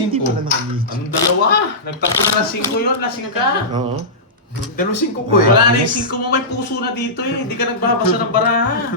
Hindi 5. pala nakabidyo. Anong dalawa? Nagtapo na ng 5 yun, lasing ka. Oo. Dalawang 5 ko eh. Wala na yung 5 mo, may puso na dito eh. Hindi ka nagbabasa ng baraha.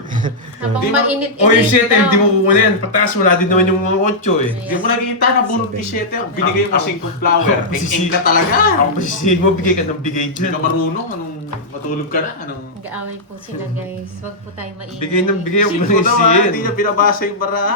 Habang Di mo- mainit-init O yung 7, daw. hindi mo kukuha yan. Pataas, wala din naman yung mga 8 eh. Hindi mo nakikita na bunot ni 7. Binigay mo 5 flower. King ka talaga. Ako pa sisihin mo, bigay ka ng bigay Hindi dyan. ka marunong. Anong matulog ka na? Anong... Nag-aaway po sila guys. Huwag po tayo mainit. Bigay ng bigay, ako 5 daw ah, hindi sisihin. niya binabasa yung baraha.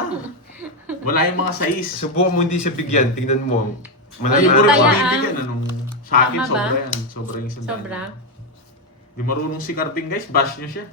Wala yung mga 6. Subukan mo hindi siya bigyan, tingnan mo. Hindi mo rin Kaya, mabibigyan. Anong... Sa akin, Tama ba? sobra yan. Sobra yung sandali. Sobra. Di marunong si Carding guys, bash niyo siya.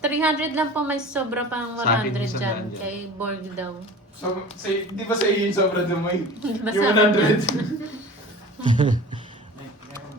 300 lang po, may sobra pang Sa akin, 100 isang dyan. daan dyan. Kay Borg daw. So, di ba sa iyo yung sobra dumoy? Di ba Yung sabi? 100.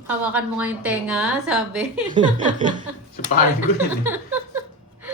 Hawakan mo nga yung tenga, sabi. Sipahin ko yun eh.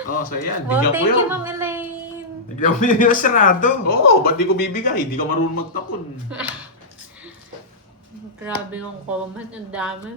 Oo, so yan. Well, Bigyan ko thank yun. you, Ma'am Elaine. Bigyan mo yung sarado. Oo, ba't di ko bibigay? Hindi ka marunong magtapon. Grabe yung comment, ang dami.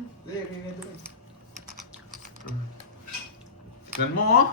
Tignan mo oh.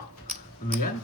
Ano yan?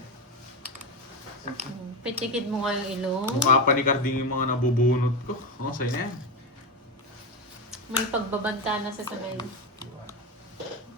Pitikid mo nga yung ilong. Mukha pa ni Carding yung mga nabubunot ko. Oo, sa'yo na yan. May pagbabanta na sa sabay.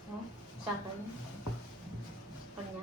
Oh, sa akin. Kanya.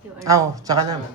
QR. Ah, oh, tsaka na.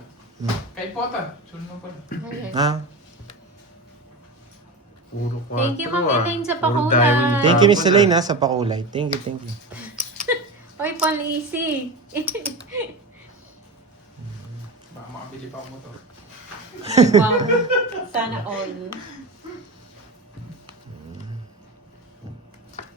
Kay Pota. Sunod mo pala. Okay. Ah. Puro 4 Thank you, Ma'am Elaine, sa pakulay. Thank you, Miss Elaine, ha, sa pakulay. Thank you, thank you. Oy, Paul Easy. Baka makabili pa ako motor. Wow. Sana all.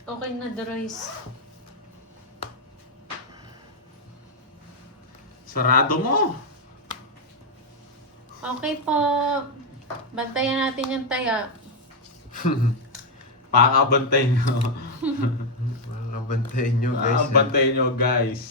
Okay na, Doris. Sarado mo. Okay po. Bantayan natin yung taya. Pakabantay nyo. Bantayin nyo guys. Pakabantay nyo guys.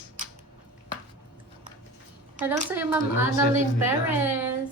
Hello sa'yo, Ma'am Hello, Annalyn Sir Perez.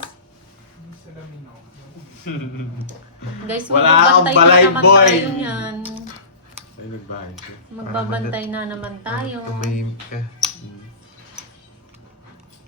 Salamin ako. Guys, Wala akong magbabantay balay, na naman boy. tayo yan. Ay, nagbahay ko. Magbabantay na naman tayo. Tumahimik ka.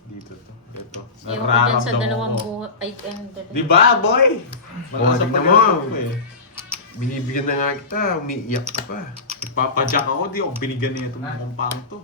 Dito to. Dito. Yung ko dyan sa Nararamdaman dalawang ko. buhay. Ay, ano. Di ba, boy? Malasa tignan pa mo. ko eh. Binibigyan na nga kita, umiiyak ka pa. Ipapadyak ako, di ako binigyan niya itong kumpang to.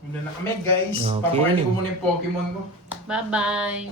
Muna na kami guys. Okay. Papakainin ko muna yung Pokemon ko. Bye-bye.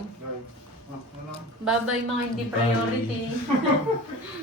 Bye-bye mga hindi priority.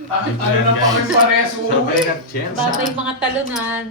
Tayo na pa kami parehas Sabay uuwi. na chance. Bye-bye mga talunan.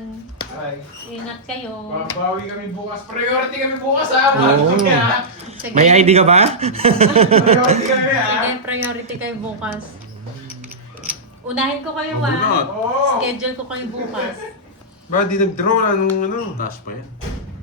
Ay, Ingat kayo. babawi kami bukas. Priority kami bukas ha. Oo. Priority ha. Sige. May ID ka ba? Priority kami ha. Sige, priority kayo bukas. Unahin ko kayo Bunot. ah. Oo. Schedule ko kayo bukas. Ba, di nag-draw wala nung ano. Taas pa yan.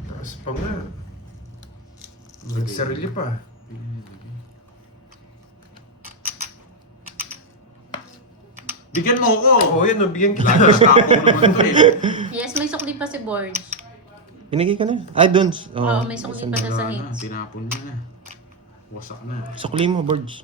Taas pa nga. Nagsarili pa. Bigyan mo ko. Oo, yan, nabigyan kita. Lagi sa ako naman to eh. Yes, may sukli pa si Borge. Binigay ka na. Ay, doon. Oo, may sukli pa na sa Wala na, hits. tinapon niya na. Wasak na. Sukli mo, Borge.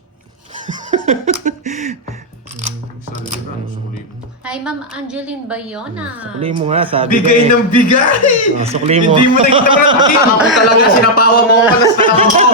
Sarili ka, ano sukuli mo? Hi, Ma'am Angeline Bayona. Sukli mo nga, sabi ko Bigay eh. ng bigay! Oh, sukli mo. Hindi mo nakita pa ng king! Ako talaga sinapawa mo ako, kalas na lang ako.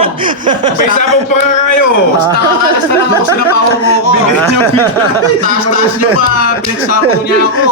May sabong pa nga kayo! Basta kalas na lang ako, sinapawa mo ako. Bigay ng bigay! Taas-taas niyo pa, pinagsapaw niya ako.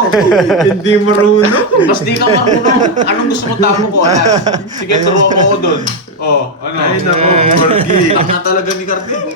Hindi marunong! Mas di ka marunong. Anong gusto mo tapo ko, alas? Sige, turuan mo ko doon. Oh, ano? Ay, naku, Borgie. Tak na talaga ni Carding.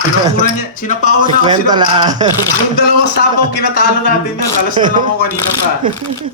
Pinakura niya, sinapawan na ako. Kwenta lang. Yung dalawang sapaw, kinatalo natin yun. Alas na lang ako kanina pa.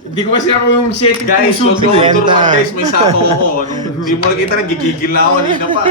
Hindi ko kasi ako yung setting Guys, puso huwag ko mo eh. turuan guys, may sapaw ako. Hindi mo nakita, nagigigil na ako kanina pa.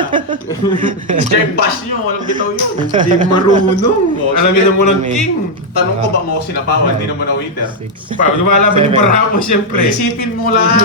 Check bash nyo, walang bitaw yun. Hindi marunong. Oh, Alamin sige. na mo ng king. Tanong ko ba mo sinapawan, hindi naman na waiter. Pa, lumalaban yung Seven. para mo siyempre. Isipin mo lang.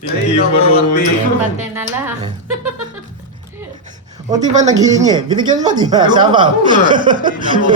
Hindi Ay, naku, marunong. Ate. Pati na lang. O, di ba nag-iingi? Binigyan mo, di ba? Sabaw. Oo nga. Ay, naku.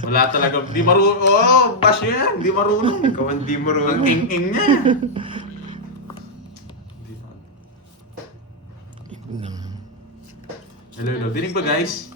Wala talaga, di marunong. Oh, bash nyo yan, di marunong. Ikaw hindi Ang marunong. ing-ing niya. Hello, hello. Dinig ba guys?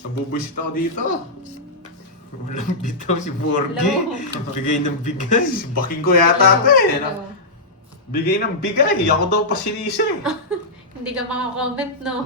Nabubuisit ako dito. Walang bitaw si Borgie. Hello. Bigay ng bigay. Baking ko yata ito eh. Hello. Bigay ng bigay. Ako daw pa sinisi. Hindi ka makakomment, no?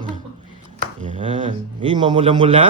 Yan. Uy, mamula-mula.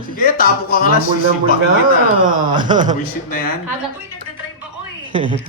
Sige, tapo ka nga lang. Sisipak Mamula-mula. kita. Buisit na yan. Hanap,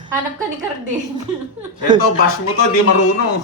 hanap ka ni Carding. Eto, bash mo to, di marunong.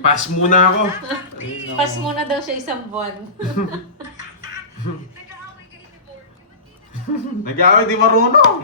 Pass muna ako. Pas muna daw siya isang buwan. Nag-away, di marunong.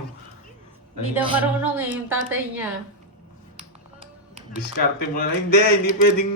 Hindi daw marunong eh, yung tatay niya. Diskarte mo na lang. Hindi pwedeng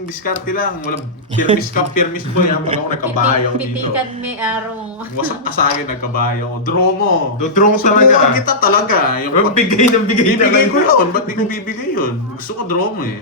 diskarte lang. Walang pirmis ka, pirmis mo yan. Pag ako nagkabayo ako dito. Pitikan may arong. Wasak ka sa akin, nagkabayo ako. Draw mo. Dodraw ko Subukan talaga. kita talaga. Yung bigay ng bigay Bibigay ko talaga. yun. Ba't di ko bibigay yun? Gusto ko draw mo eh.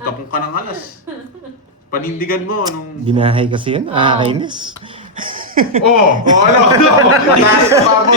Tapong ka ng alas. Panindigan mo nung... Ginahay kasi yan. Kainis. Ano? Taas pa mo.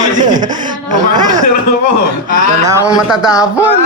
Ano mo? Wala akong matatapon.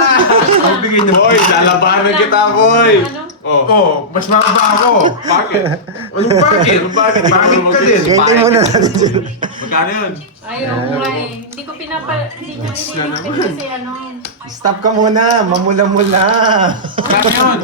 Ang bigay ng Boy, lalabanan kita, boy. Oh, mas mababa ako. Bakit? Anong bakit? Bakit? Bakit ka din? Ganti muna natin sila. Magkano yun? Ayaw ko nga eh. Hindi ko hindi ko iniipin kasi ano. Stop ka muna. Mamula-mula. Magkano yun?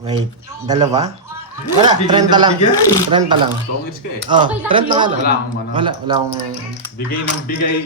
Wait. Dalawa? Wala. 30 lang. 30 lang. Longits ka eh. Oh, Okay lang 30 nga yun. lang. Wala akong ano. Wala akong... Bigay ng bigay.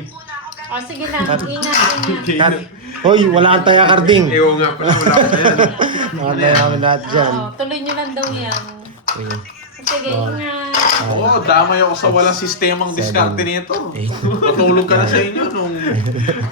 O sige na, ingat. Hoy, wala kang taya, Carding. Ewan nga pala, wala ko na yan. Nakataya namin lahat dyan. Oo, tuloy nyo lang daw yan. Sige. Sige, ingat. Oo, damay ako sa walang sistemang diskarte nito. Matulog ka na sa inyo nung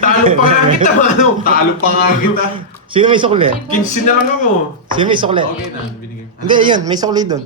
Talo pa nga kita, mano. talo pa nga kita. Sino may sukli? 15 na lang ako. Sino may sukli? Okay na, binigay. Hindi, yun. May sukli doon.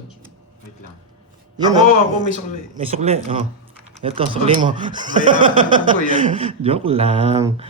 Wait lang. Yun, Ako, oh. ako may sukli. May sukli. Oh. Ito, sukli mo. Ako yan. Joke lang.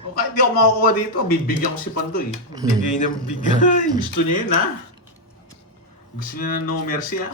O kahit di ako makakuha dito, bibigyan ko si Pandoy. Bigay ng bigay. Gusto niya yun, ha? Gusto niya na no mercy, ha?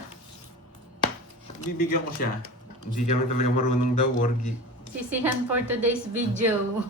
Bibigyan ko siya. Hindi ka lang talaga marunong daw, Wargi. Sisihan for today's video.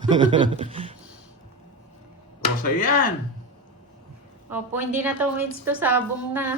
O, sa'yo yan. Opo, hindi na to wins to, sabong na.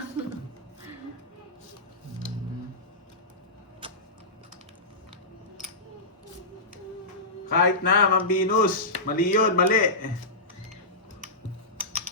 Kahit na, Ma'am Venus. Mali yun, mali.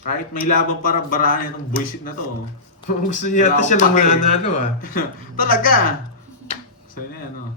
Kahit may laban para barahan ng buisit na to. Gusto niya Wala yata siya akong lang pake. mananalo ah. Talaga. Sa'yo na yan, no?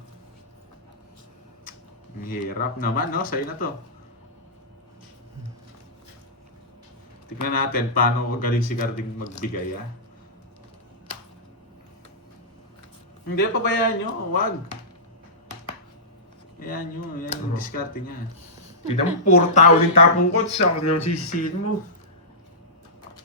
Ang hirap naman, no? Sa'yo na to. Tignan natin paano galing si Carding magbigay, ha? Hindi, pabayaan nyo. Huwag. Ayan nyo. Ayan yung diskarte niya. Kita mo, puro tao din tapong coach. Ako nang sisihin mo.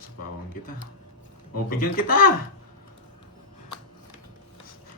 Sapawan kita. O, bigyan kita.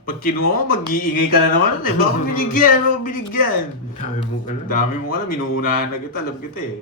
Pag kinuha mo, mag-iingay ka na naman. Eh, baka binigyan, baka binigyan. Ang dami mong ano. Dami mo alam, minuunahan na kita. Alam kita eh.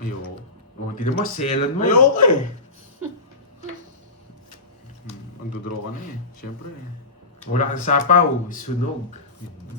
Ayoko. O, tinan mo, selan mo. Ayoko eh. Magdodraw ka na eh. Siyempre eh. Wala kang sapaw, sunog.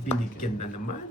Binigyan na naman.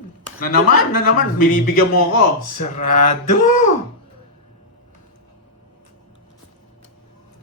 Na naman. Binibigyan mo ako. Sarado!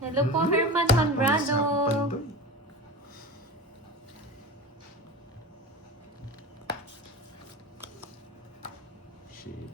Hello po, Herman Manbrado. Pandoy. Shit.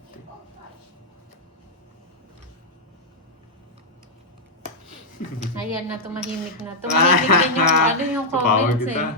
Ayan na, tumahimik na. Tumahimik din yung, ano yung Tupawan comments kita. eh.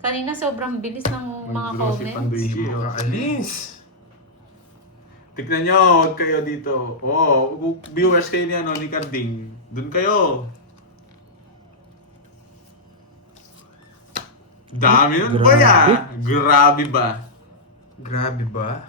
Kanina sobrang bilis ng mga Mag-draw si Pandoy comments. Gio. Makaalis. Tignan nyo, huwag kayo dito. Oo, viewers kayo ni, ano, ni Carding. Doon kayo. Dami nun, boy ah. Grabe ba? Grabe ba?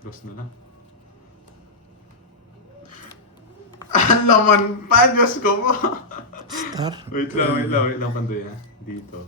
Close na lang. Ang laman pa, Diyos ko po. Star? wait lang, Pandoy ah. Dito.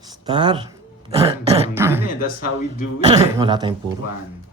Star? Ganun eh, that's how we do it. Wala tayong puro. One.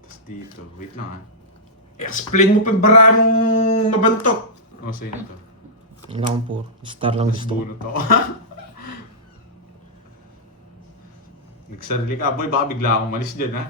Tapos dito, wait lang ah. Explain mo pa yung bara mong mabantok. Oh, sa'yo na to. Wala akong puro. Star lang gusto ko. Bunot ako. Nagsarili ka, boy, baka bigla akong malis dyan, ha?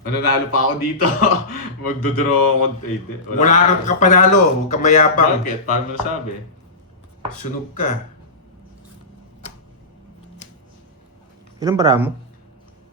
Mananalo pa ako dito. Magdodraw ako. Eh, Wala kang kapanalo, huwag kang mayabang. Bakit? Paano mo nasabi? Sunog ka. Ilang bara mo?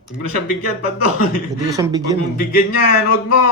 Huwag mo na siyang bigyan, Pandoy. Hindi ko siyang Huwag bigyan. mong bigyan yan, huwag mo.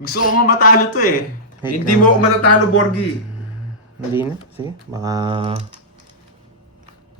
Gusto ko nga matalo to eh. Hindi mo ako matatalo, Borgie. Hindi na. Sige. Baka...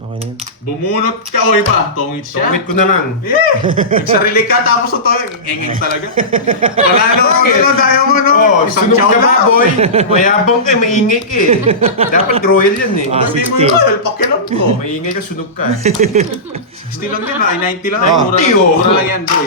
Okay na yun. Bumunot ka, oy ba? Tongit siya. Tungit ko na lang. Nagsarili ka, tapos ito, ngengeng talaga. Wala naman, ano, tayo mo, no? Oh, Isang sunog chow ka ba, lang. boy? Mayabang ka, maingay ka eh. Dapat royal yan eh. Ah, Sabi mo 60. yun, pakilam ko. Maingay ka, sunog ka. 60 lang din, ay 90 lang. Ah. Mura, 90, oh. mura lang yan, boy.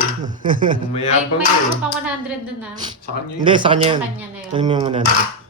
May Mayabang may ka ano eh. ka 100 dun ah. Sa kanya yun. Hindi, sa kanya yun. Sa kanya na yun. Kunin mo yung 100.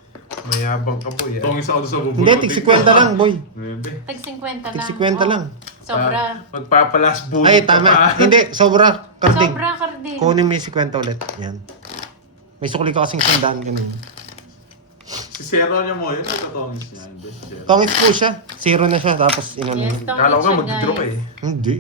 Mayabang ka, boy. Tongit sa ako sa bubulot. Hindi, tig 50 lang, boy. Hindi. Tag 50 lang. Tig 50 lang. Sobra. Magpapalas bulot Ay, tama. Hindi, sobra. Karding. Sobra, Karding. Kunin mo yung 50 ulit. Yan. May sukli ka kasing sandaan kanina. Si Zero niya mo yun, ito tongit niya. Hindi, si Zero. Tongit po siya. Zero na siya. Tapos inano. Yes, tongit Kala ko nga siya, mag-draw ka guys. eh. Hindi.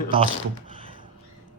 Takas ko.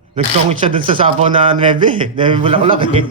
Nagtongit siya dun sa sapaw na 9 eh. 9 bulaklak eh.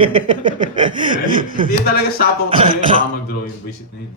Hindi talaga sapong sa'yo, baka mag-draw yung visit na yun.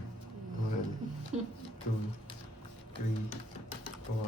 1, 2, 3,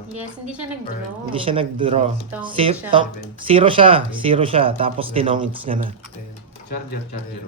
4. Yes, hindi siya nag-draw. Hindi siya nag-draw. Tongit siya. Zero siya. Zero siya. Tapos tinongits niya na. 10, Charger, charger.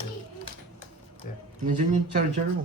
10. Nandiyan yung charger mo.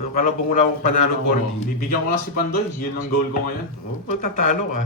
Ano kala bang wala akong panalo, Borgie? Bibigyan ko lang si Pandoy, yun ang goal ko ngayon. Oh, magtatalo ka.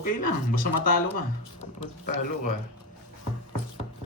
Okay lang, basta matalo ka. Magtatalo ka.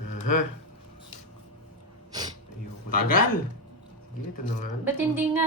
Aha. Ayoko. Tagal. Sige, ito na nga. Ba't hindi nga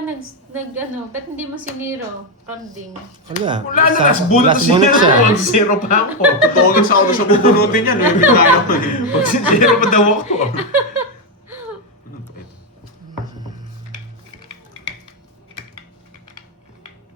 ba't hindi mo siniro, Karding? Wala. Wala na, last bunot Last si bunot siya. Zero. Zero pa ako. Tawagin sa auto sa bubunutin yan, may tayo. Pag si Zero pa daw ako.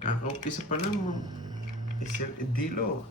Kaka-umpisa pa lang mo. Isel Edilo.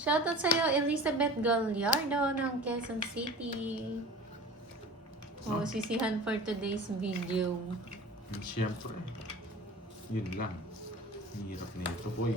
Shoutout sa'yo, Elizabeth Gallardo ng Quezon City. Oh, sisihan for today's video. Siyempre. Yun lang. Hirap na ito, boy.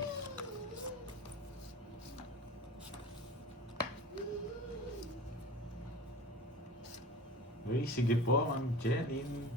Uy, sige po, Ma'am Jeline.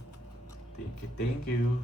Thank you.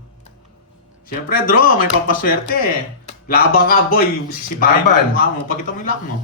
Siyempre, draw, may pampaswerte eh. Labang ka, boy. Sisipahin Laban. mo mukha mo. Pakita mo yung lock mo.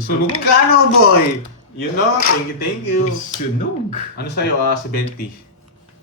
Sunog ka, no, boy? You know, thank you. Sunog. Ano sa'yo, 70?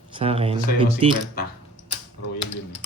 Sa akin, Sa'yo, 50. 50. Royal yun eh.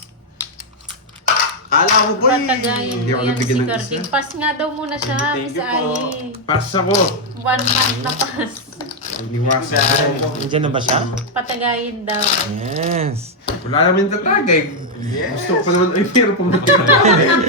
Kala mo, boy! Patagayin Hindi mo ako yan nabigyan si ng Karding. Pass nga daw muna siya, Thank Miss you po. Ali. Pass ako. 1 month na pass. Iniwasan ako. Nandiyan na ba siya? Patagayin daw. Yes. Wala naman tatagay. Gusto ko pa naman, ay, meron pa natira.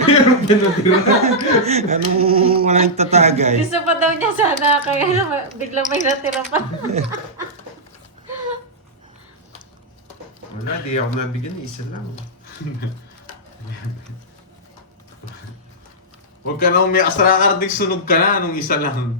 Meron pa natira. Anong walang tatagay? Gusto pa daw niya sana, kaya biglang may natira pa. Wala, di ako nabigyan. Isa lang. Huwag ka na umiyak sa Karding, sunog ka na nung isa lang.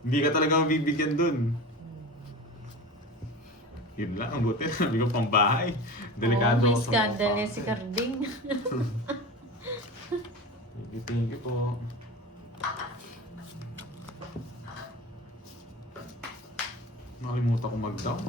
Hindi ka talaga mabibigyan dun. Yun lang, ang buti. Sabi ko pang bahay. Delikado May ako sa scandal mga eh si Karding. Thank you po. Nakalimutan ko mag-down.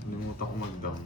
Nakalimutan ko mag-down.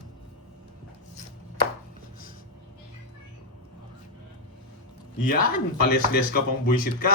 Yan! Pales-les ka pang buisit ka.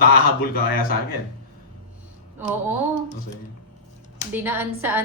Tahabol ka kaya sa akin. Oo. Kasi, Dinaan sa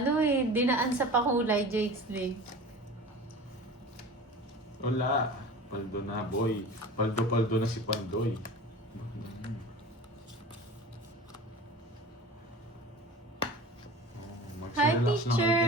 dinaan sa pakulay, Jakes Lee. wala. Paldo na, boy. Paldo-paldo na si Pandoy. Hi, teacher!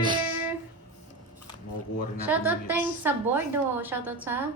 Makukuha rin natin Shoutout yung thanks sa Bordo. Shoutout sa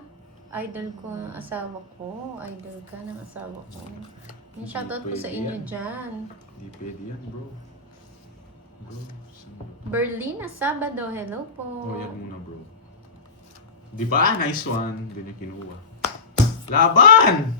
idol ko ng asawa ko. Idol ka ng asawa ko. Yung shoutout ko sa inyo dyan. Hindi pwede yan, bro. Bro. Berlina Sabado, hello po. Oh, yan muna, bro. Di ba? Nice one. Hindi niya kinuha. Laban!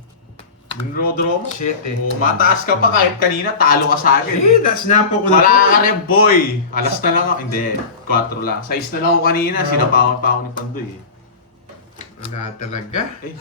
Dinro-draw mo. Shit eh. Oh, mataas ka pa kahit kanina, talo ka sa akin. Sinapo ko na Wala to. ka rin, boy! Alas na lang ako. Hindi, 4 lang. 6 na lang ako kanina, sinapawan pa ako ni Pandoy eh. Wala talaga. Eh,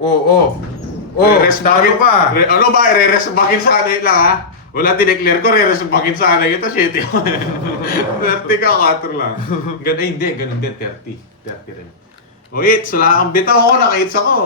Oo. re-rest Talo back- ka. Ano ba? Re-rest backin sa kanila ha? Wala dineclare ko, re-resumbangin sana kita, 7. 30 ka, 4 lang. Ganun, hindi, ganun din, 30. 30 rin. O, 8, wala kang bitaw ako, naka-8 ako.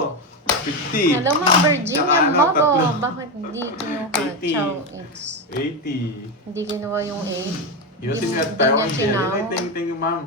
50. Alam mo, Virginia, Tsaka ano, Bobo. tatlo. Bakit hindi kinuha? 80. Chow, it's... 80. Hindi kinuha yung 8. Yung Hindi sinet mo- tayo hindi kay niya Jelly. sinaw. Thank you, ma'am.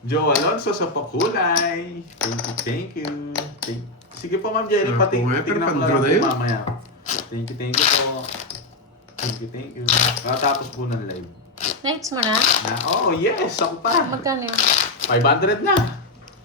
Joe Alonso sa pakulay. Thank you. Sige po, ma'am Jelly. Ah, Pati, kung nga, tignan ko pero lang pandro na po yun. mamaya. Thank you po. Thank you. Katapos po ng live. Nights mo na? Oh, yes. Ako pa. Magkano yun? 500 na.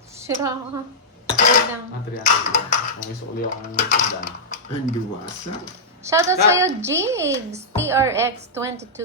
Sira ka. Huwag lang. 300 na. Kung isuli akong tandaan. Ang liwasa. Shoutout Ka- sa'yo, Jigs! TRX22.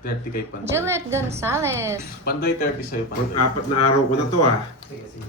30 kay Pandoy. Juliet Gonzalez. Pandoy 30 sa'yo, Pandoy. Pag-apat na araw ko na to ah. Sige, sige.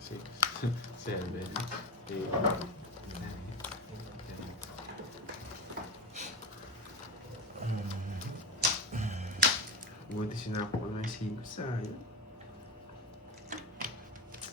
6, 7, 8, Buti sinapo ko na yung 5 sayang.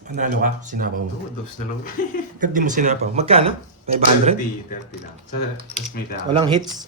Panalo ka? Sinapaw mo. Oo, dos na lang. Ba't di mo sinapaw? Magkano? 500? 30 lang. Tapos may taya. Walang hits.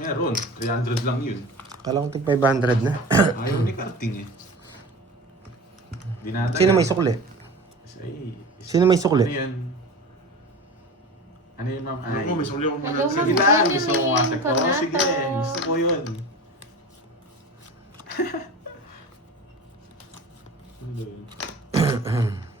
Meron. 300 lang yun. Kala ko tig 500 na. Ayaw ni Karting eh. Binata Sino yan. may sukli? Ay, Sino may ano sukli? yun? Ano yun, ma'am? Ano ko, may suli akong Hello, 100. Sige Ma'am lang, gusto mo Jeneline wasak ko. Conato. Sige, gusto ko yun.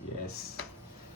Yes.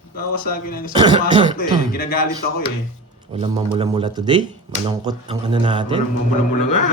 Ikaw sa akin ang isang pumasok to eh. Ginagalit ako eh. Walang mamula-mula today. Malungkot ang ano natin. Walang mamula-mula nga.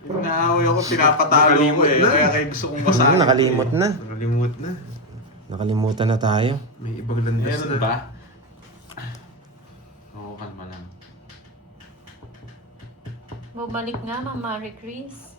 Yung naaway ako, pinapatalo ko eh. Nakalimot na. Kaya kayo gusto kong basahin. Nakalimot na. Nakalimut na. Nakalimutan na tayo. May ibang landas Meron na. ba? Oo, kalma lang. Bumalik nga, Ma'am Marie Chris.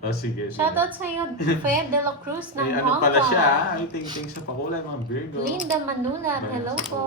Oh, sige. sige. Shoutout sa'yo, Fed De La Cruz ng Eh, ano Hong pala Kong. siya? Ay, ting-ting sa pakulay, mga Virgo. Linda Manulat, hello po.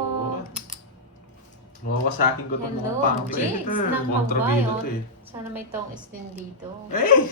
Mawawasakin ko itong Hello, mukhang pangko eh. Jigs ng Kontrabida Hawaii. to eh. Sana may tongis din dito. Eh!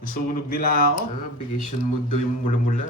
Nasunog nila ako. Ah, vacation mood daw yung mula-mula.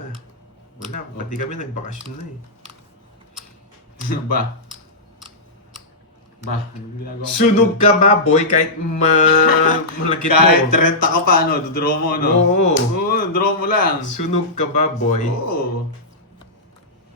Wala, pati kami nagbakasyon na eh. Ba? Anong ginagawa mo? Sunog ka ba, boy? Kahit malakit mo. Kahit 30 ka pa, no? Dodraw mo, no? Oo. Oo, draw mo lang. Sunog ka ba, boy? Oo.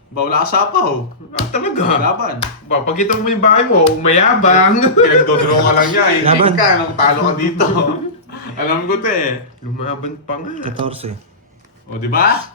Ba, wala ka sapaw. Ah, talaga? Laban. Ba, pagkita mo yung bahay mo, mayabang. Pinagdodraw ka lang niya. Laban. Laban. Ka, nung talo ka dito. Alam ko to eh. Lumaban pa nga. 14. O, di ba?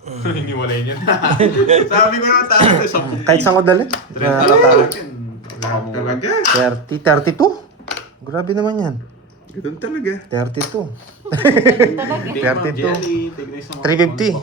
Hiniwalay niya na. Sabi ko na talo eh. 10. Kahit saan ko dali? 30 lang sa akin. Talaga? 32? Grabe naman yan. Ganun talaga. 32. Talaga. 32. 350.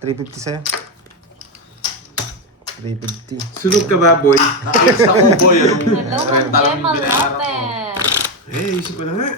350 sa'yo. 350. Sunog ka ba, boy? Nakaalis ako, boy. Anong Hello, Ma'am 30 lang yung Gemma binayaran ko. Lopez. Isip ko na nga.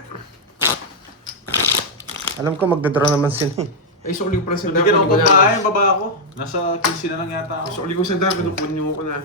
Alam ko magdadraw naman sila eh. Sukli ko pala sa Hindi ka na kumain, baba ako. Nasa 15 na lang yata ako. Sukli ko sa dami, kunin mo ko na.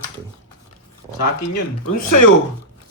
Sa akin yun. Ano sa'yo?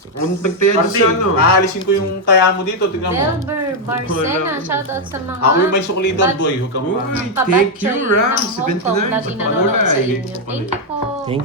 Ano nagtaya dyan sa ano? Aalisin ko yung taya mo dito, tignan mo. Delber Barcena, shoutout sa mga Ako yung may sukli doon, boy. Huwag kang Uy, mga... thank you, kabatchoy Ram. ng Hong Kong. 79 Lagi sa nanonood sa pangulay. inyo. Thank you po.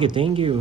Thank you.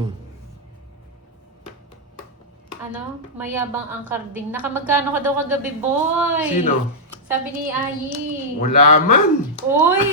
Ano? Mayabang ang karding. Nakamagkano ka daw kagabi, boy? Sino? Sabi ni Ayi. Wala man. Uy,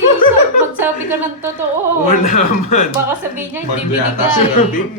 magsabi ka ng totoo. Wala man. Baka sabihin niya, hindi Bando yata si binigay. Irving.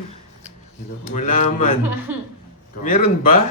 Wala man. Meron ba?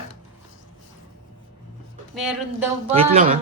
Meron daw ba? Wait lang, ah.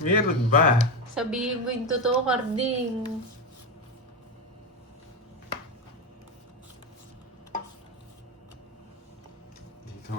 Meron ba? Sabihin mo yung totoo, karding. Dito,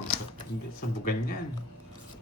hindi, sabugan yan.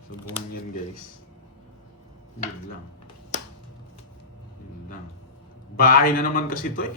Sabugan yan, guys. Yun lang. Yun lang. Bahay na naman kasi to eh.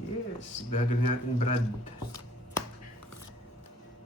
Yes, gagawin natin, Brad.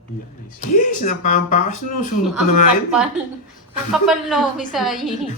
Yan, nice. Yes, napampakas no. Sunog ko Ang na nga yun. kapal. Ang kapal no, Miss Ayi.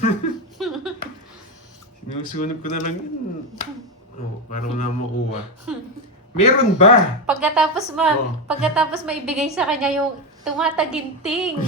Sinusunog ko na lang yun. Oh, parang wala makuha. Meron ba? Pagkatapos maibigay sa kanya yung tumataginting.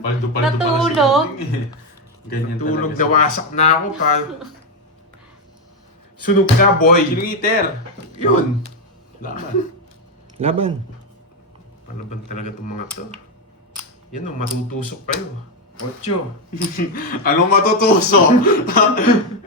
Paldo-paldo Natulog. pala si Irving eh. Ganyan Tulog talaga na siya. wasak na ako pa. Sunog ka, boy. Sinong eater? Yun. Laban. Laban. Palaban talaga itong mga to. Yan o, matutusok kayo. 8. Anong matutusok?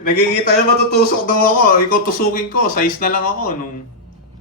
Nakikita yung matutusok daw ako. Ikaw tusukin ko. Size na lang ako nung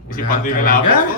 isipan din na talaga. laban ko.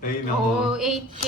Ay, Oo, naku. 8K.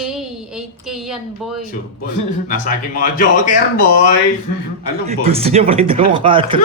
8K yan, boy. Sure, boy. Nasa aking mga joker, boy. Ano, boy? Gusto niya Pride mo 4.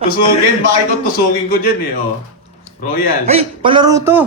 Tusukin. Baka ikaw tusukin ko dyan eh, oh. Royal. Ay, palaro to.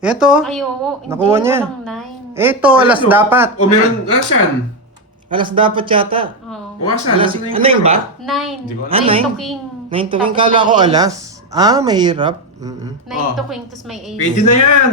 Eto. Ay, oo. Nakuha Hindi, niya. walang 9. Eto, alas dapat. O meron, asan? Alas dapat yata. Oo. O asan? Alas, Asan na yung ano yung kalaro? ba? 9. Hindi ko alam. Ah, 9 to 9? king. 9 to win. Tapos Kala may ko ace. alas. Ah, mahirap. 9 Oh. to king, tapos may 8. Pwede na yan.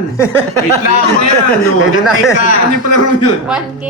Wait lang. Pwede na yan. o. Pwede na. Take ka. Ano yung palaro yun? 1K.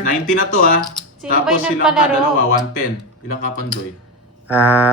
90 na to, ah. Sino Tapos ba yung silang nagpalaro? kadalawa, 110. Ilang kapandoy?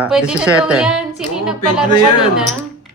Pwede na daw 17. yan. Sino yung Oo, nagpalaro pwede na yan. kanina?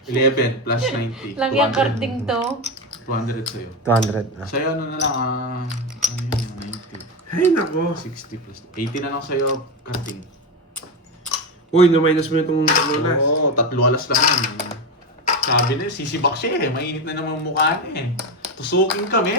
11 plus 90. Lang yung carding to. 200 sa'yo. 200 na. Sa'yo ano na lang, ano yun, 90. Ay, nako. 60 plus. 80 na lang sa'yo, carding. Uy, na-minus mo itong talulas. Oo, 3 alas lang yan. Sabi na, sisibak siya eh. Mainit na naman mukha niya eh. Tusukin kami.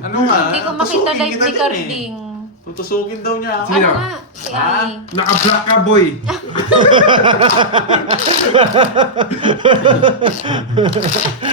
Ano nga? Hindi ko makita tusukin live kita ni dyan eh. carding. Tutusukin daw niya ako. Sino? Ano nga? Si Ai. Naka-black ka, boy.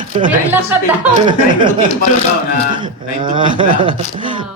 Bigla ka daw. 9 to king pala daw na 9 to king lang.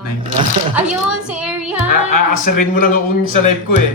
9 to king. Ayun, si Arian. Aasarin mo lang ako sa live ko eh.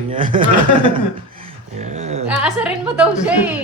Aasarin mo daw siya eh.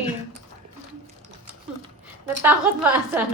Natakot maasar.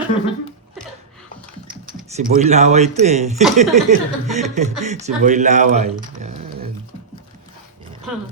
Si Boy Laway to eh. Si Boy Laway. Yan.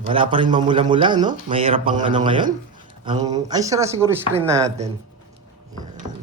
Wala pa rin mamula-mula, no? Mahirap ang ano ngayon. Ay, sira siguro yung screen natin. Yan.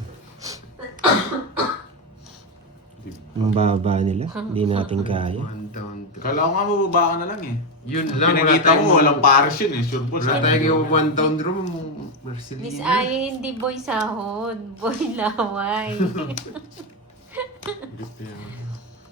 Ang baba nila. Hindi natin kaya. One down, two. Kala ko nga mababa ka na lang eh. Yun lang, wala Pinakita tayong mo, walang pares yun eh. Sure po. Wala tayong yung one down draw mo. Miss Marcelina. Ai, hindi boy sahod. Boy laway.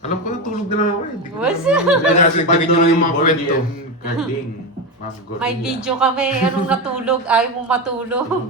Alam ko na tulog na lang ako eh. Hindi ko What's alam. up? Nagagagdagan nyo lang yung mga kwento. Carding. May video kami. Anong natulog? Ayaw mong matulog.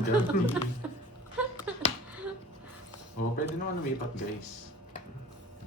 Oh, pwede naman lumipat guys.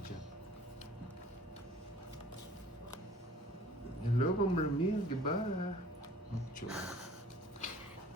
Diyan. Hello, Ma'am Ramil, diba? Ocho.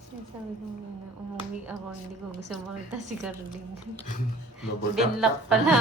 Sinasabi ko na umuwi ako. Hindi ko gusto makita si Carding. Double tap, Binlock tap. pala.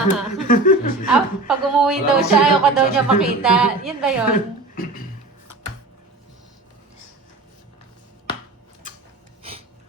Pag umuwi daw siya, ayaw ka daw niya makita. Yan ba yun?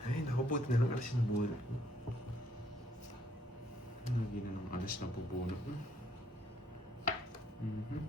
Ay, naku, buti na lang alas yung buwan. Hindi na nang alis na pupuno. Ang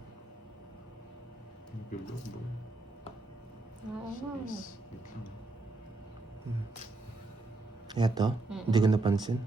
gulo, boy. Oo nga. Yes. Wait lang. Eto, hindi ko napansin.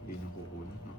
Hindi na kukunin. No?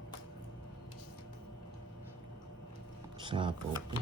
Sapo pa.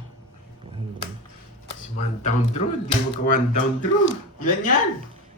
Si one down draw, hindi mo ka one down draw. Ilan yan?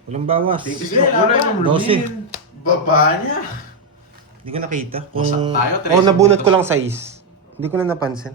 Walang bawas. Sige, Wala laban. yung Ma'am 12. Ramil. Baba niya. Hindi ko nakita. Wasak tayo, 13 Oh, nabunot ko butas. lang sa is. Hindi ko na napansin.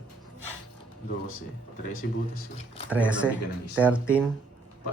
12. 13 butas yun. 13, Nabigyan ng isa. 13,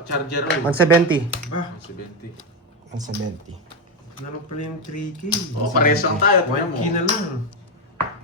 Charger oil. 170. Ba, 170. 170. na lang pala yung 3K. O, pares lang tayo. Tingnan mo. 1K na lang.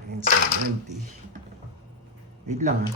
170. Wait lang ah.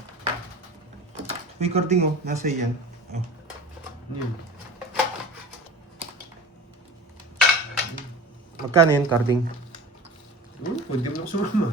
May carding oh, nasa yan. Oh. Yun. Magkano yan carding? Pwede mo sumama.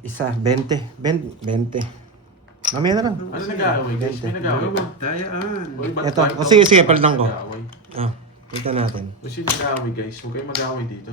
Isa, 20. 20. Mamaya na lang. Ano nag-aaway guys? May nag-aaway ba? Magdayaan. Uy, ba't Eto, tayo- o sige, sige, palitan ko. Nag-aaway? Ah, kita natin. Kasi nag-aaway guys. Huwag kayong mag-aaway dito.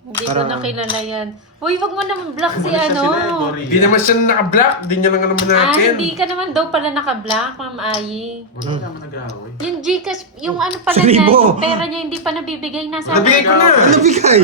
Hindi Para- ko nakilala yan. Uy, wag mo naman block si Umalis na ano. sila eh, Gorilla. Hindi naman siya naka-block. Hindi niya lang alam natin. Hindi ka naman daw pala naka-block, Ma'am Ai. Wala naman nag-aaway. Yung Gcash, yung ano pala Sa niya, libo. yung pera niya hindi pa nabibigay. Nasa Nabigay ko na. Ano bigay?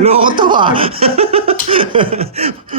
Loko to ah.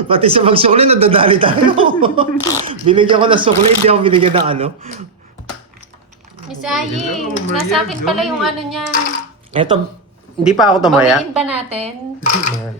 Pati sa magsukli, nadadali tayo. Binigyan ko ng sukli, hindi ako binigyan ng ano. Miss Ai, Hello, nasa akin Maria pala Joey. yung ano niya. Eto, hindi pa ako tumaya. Bawiin ba natin? Yan.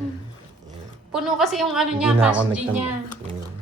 Puno kasi yung ano Hindi niya, na ako cash G niya. Yan.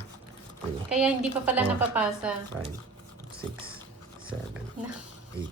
Kaya hindi pa pala napapasa. 5, 6, 7, 8, 9,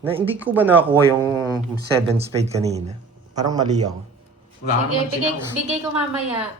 Hindi ko ba nakakuha yung 7 spade kanina? Parang mali ako. Wala Sige, naman sinaw. bigay ko mamaya.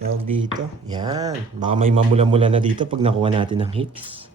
Tawag dito. Yan. Baka may mamula-mula na dito pag nakuha natin ng hits.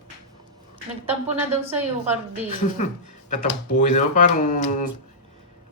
Nagtampo na daw sa'yo, Carding. Tatampuin naman parang...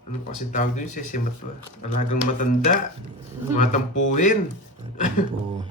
Ano pa kasi tawag doon? Sisimat ba? Alagang matanda. Matampuhin. Oo.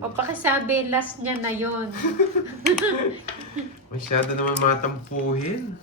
O pakisabi, last niya na yon. Masyado naman matampuhin.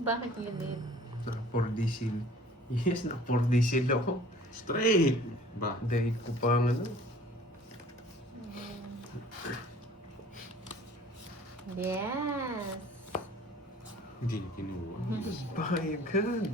Bakit yun eh? Naka 4D seal. Yes, naka 4D seal ako. Straight. Ba? Dahil ko pa ang ano. Yes. Hindi niya kinuha. Bahayagan.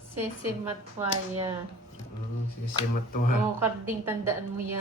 Sese Matwaya. Sige, siya matuha. Oo, Carding, tandaan mo yan.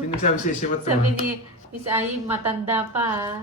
Sino sabi siya siya matuha? Sabi ni Miss Ay, matanda pa ah.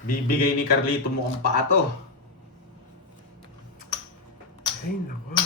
Bibigay ni Carlito mo ang paa to. Ay, naku.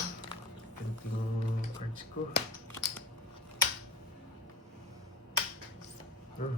Ganito yung cards ko. Oh.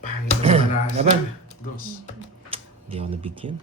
Pangit ang malasa. Laban. Dos. Hindi ako nabigyan.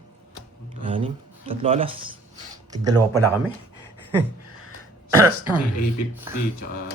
6. 3 alas. Tig-2 pala kami. 60, 850, tsaka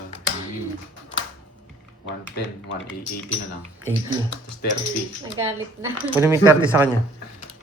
110, 180 na lang. 80. Tapos 30. Nagalit na. Kunin mo yung 30 sa kanya.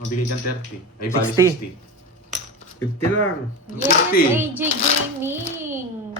Mabigay kang 30. Ay, bali 60. 50 lang. Yes, 50. AJ Gaming.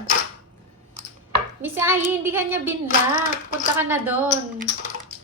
Miss Ay, hindi ka niya binlock. Punta ka na doon.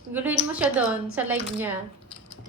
Guluhin mo siya doon sa live niya.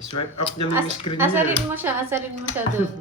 Swipe up niya ng screen niya. Asalin mo siya doon.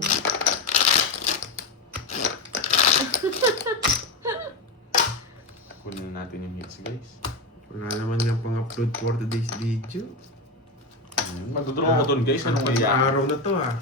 Kunin natin yung hits, guys. Wala naman nga pang-upload for today's video. Magdodraw ko dun, guys. Anong kaya? Araw na to ah.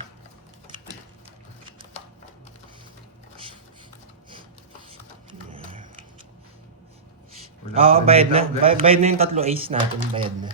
Wala Oo, pa bayad rin na. bitaw, guys. Bayad na yung 3 ace natin. Bayad na.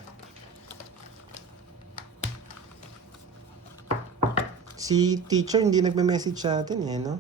Si teacher hindi nagme-message sa atin eh, no?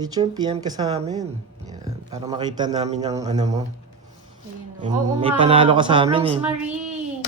Teacher, PM ka sa amin. Yan. Para makita namin yung ano mo. Ayun. May panalo ka sa amin eh. Rosemary.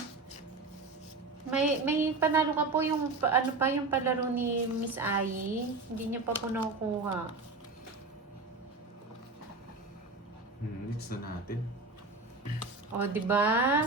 May panalo ka po yung yung palaro ni Miss Ai. Hindi niya pa po nakukuha. Hits na natin. O, di ba?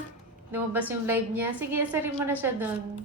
Lumabas yung live niya. Sige, asarin mo na siya doon.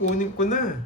Kunin ko na.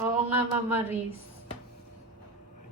Oo nga, Mama Riz.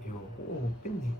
Ayoko, open eh.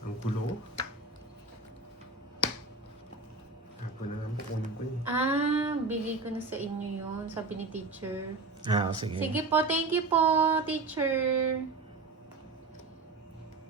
Ang pulo ko. Ako na lang, kunin ko eh. Bigay ko na sa inyo yun, sabi ni teacher. Sige. Sige po, thank you po, teacher.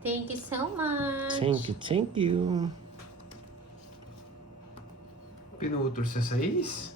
Thank you so much. Thank you. Pinutol sa size.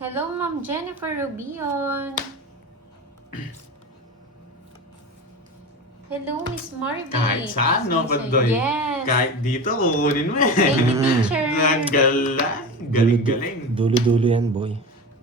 Hello, Ma'am Jennifer Rubion. Hello, Miss Marvin. Kahit saan, no, Pandoy? Yes. Kahit dito, kukunin mo eh. Thank you, teacher. Galing-galing. Dulo-dulo yan, boy.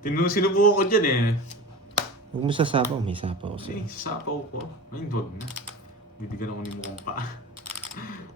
Sinubukan ko dyan eh. Huwag mo sasapaw. May sapaw Kasi sa'yo. sasapaw ko. Ay, huwag na. Bibigyan ako ni mo kong pa.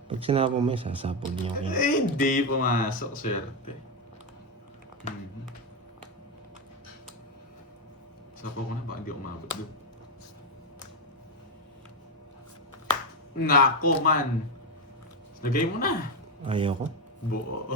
Pag sinapaw mo, sasapaw niya ako yan. Eh, hindi pumasok. Swerte. Mhm. Sapaw ko na, baka hindi ako umabot doon. Nako man! Lagay mo na. Ayaw ko. Buo.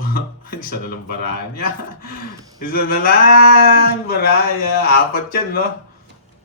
Isa na lang baranya. Isa na lang baranya. 4 yan, no?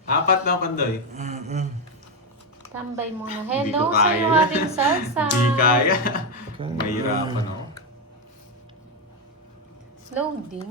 4 na, Pandoy. Tambay muna. Hindi Hello, ko kaya. sa'yo rin salsa. Hindi kaya. Mahirapan ako. Loading.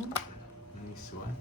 Nice one.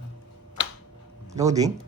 Loading?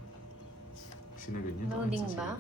Sinagad niya. Loading ba?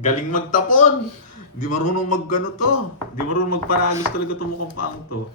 Galing magtapon! Di marunong magano to. Di marunong magparagos talaga itong mukhang paang to.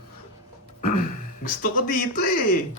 Gusto ko dito eh.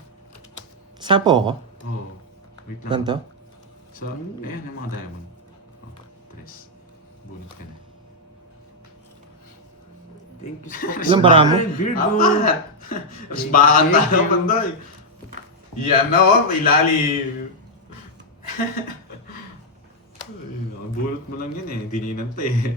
Sapaw ko? Oh, wait lang. Ganto? So, ayan yung mga diamond. Oh, 3. Pares. Bunot ka na. Thank you so much. Ilang bara mo? Virgo. Apat! Tapos bakan tayo, Pandoy. Yan na oh, ilalim. Nakabulot mo lang yan eh, hindi niya inantay eh.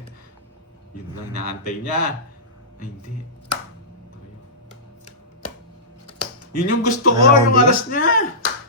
Yun lang inaantay niya. Ay hindi. Tayo. Yun yung gusto ko, Alam yung ko. alas niya.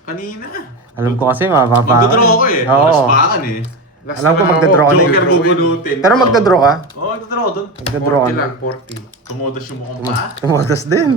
Kanina. Alam ko kasi mababa. Magdodraw ako eh. Oo. Alas bakan eh. Last Alam ko na magdodraw ka na. Joker bubunutin. Pero magdodraw ka? Oo, magdodraw doon. Magdodraw ka 40 na. lang, 40. Tumudas yung mukhang paa. Tumotas din.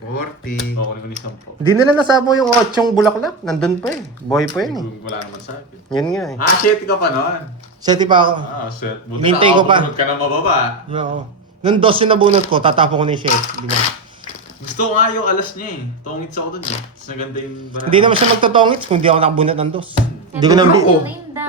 40. Oo, kunin ko ni Sampo. Hindi nila nasabo yung 8 bulaklak. Nandun pa eh. Boy pa yun eh. Wala naman sa akin. Yan nga eh. Ah, shit ka pa noon. Seti pa ako. Ah, shit. Buti Hinintay ko pa. nakakabunod ka na mababa. Oo. Nung 12 na bunot ko, tatapo ko na yung shit. Gusto ko nga yung alas niya eh. Tungits ako dun eh. Tapos naganda yung barang. Hindi naman siya magtotongits kung di ako nakabunot ng 2. Hindi ko na Hello, bi. Linda.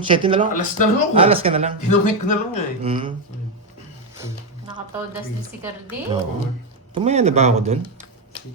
Seti na lang. Alas na lang ako. Alas ka na lang. Tinungit ko na lang nga eh. Nakatodas din si Cardi. Oo. Tumaya na ba ako dun?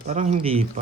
Parang hindi pa.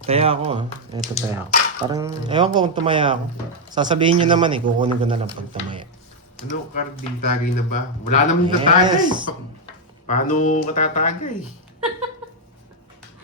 Taya ako ah. Eto taya ako. Parang, ewan ko kung tumaya ako. Sasabihin nyo naman eh, kukunin ko na lang pag tumaya. Ano, Cardi, tagay na ba? Wala namang Yes. tatagay. Paano ka tatagay?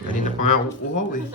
Kanina pa nga ako uhaw eh.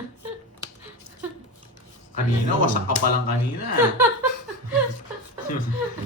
Kanina, wasak ka pa lang kanina.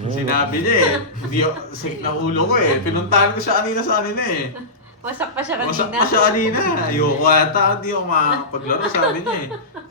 Sinabi niya eh. Hindi sakit na ulo ko eh. Pinuntahan ko siya kanina sa kanina eh. Wasak pa siya kanina. Wasak pa siya kanina. Ayoko ata, hindi ako makapaglaro sabi niya eh.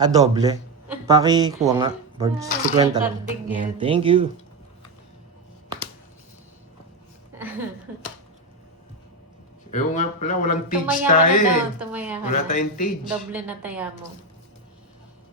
Doble. Pakikuha nga. Birds. 50 lang. Kardig Yan. yan. Thank you. Ewan nga pala, walang tage Tumaya ka tayo na daw. eh. Tumaya ka Wala na. tayong tage. Doble na taya mo.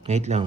Wait lang.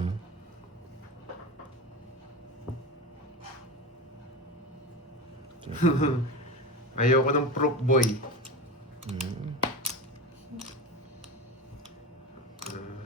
Ayoko ng prop boy.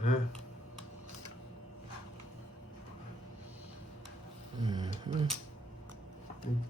Aha.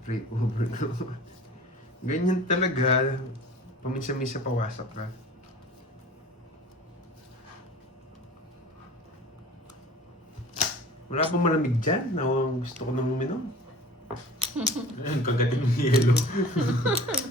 Pray over na. Ganyan talaga. Paminsan-minsan pawasak ka. Wala pang malamig dyan. Gusto ko nang uminom. Ayun, kagating yung yelo.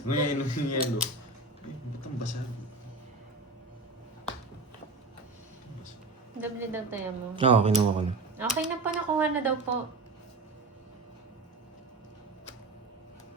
Ngayon yung yelo. Ay, ba't ang basa? Doble daw taya mo. Oo, kinuha ko na. Okay na pa, nakuha na daw po.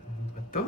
Ano ba to?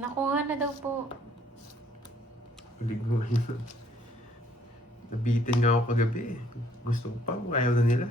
Nakuha na daw po. Paligoy. Nabitin nga ako kagabi eh. Gusto ko pa, ayaw na nila.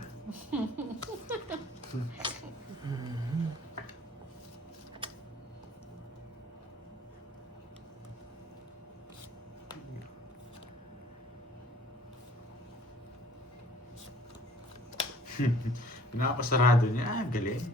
Pinapasarado niya. Ah, galing.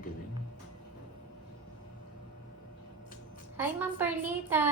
Galing. Hi, Ma'am Perlita.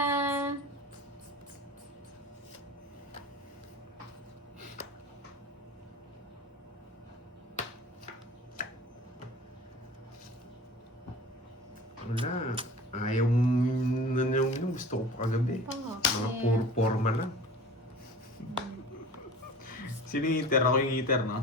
Wala. Ayaw na yung gusto ko pa kagabi. Oh, Mga okay. puro forma lang. Sino yung heater? Ako yung heater, no?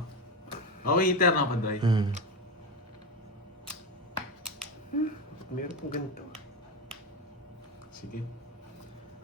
Ako yung heater, no, Pandoy? Meron pong ganito. Sige.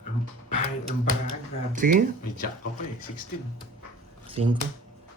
Ang pangit ng baraga. Sige. May jack ka pa eh. 16. 5.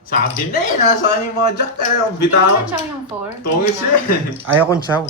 Sabi na eh. Nasaan yung mga jack? Eh, Hindi mo bitaw. na chow yung 4. Tungit siya eh. Ayaw kong chow.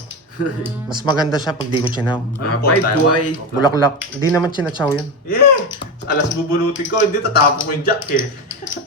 Mas maganda siya pag di ko chinaw. Bye, boy. Bulaklak. Di naman chinachow yun. Yeah! Alas bubunutin ko. Hindi, tatapon ko yung jack eh.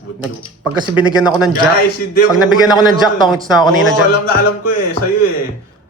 Budlo. Pag kasi binigyan ako ng jack, Guys, hindi pag nabigyan ako ng jack, tongits na ako kanina Oo, dyan. alam ko eh. Sa'yo eh.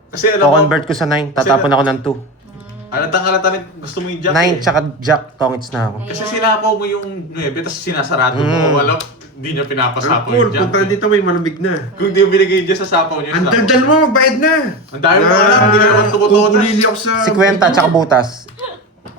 Kasi alam mo, O-convert ko sa 9, tatapon ako ng 2. halata rin gusto mo yung jack 9 eh. tsaka jack, tongits na ako. Kasi sinapaw mo yung 9, tapos sinasarado mo. Alam, hindi niya Ang pinapasapaw cool, yung jack. punta dito may malamig na. Kung di mo binigay dyan sa sapaw niya, Ang sapaw. daldal mo, magbayad na! Ang dami mo alam, hindi ka naman tumutunas. Kukulili ako sa... 50 tsaka butas.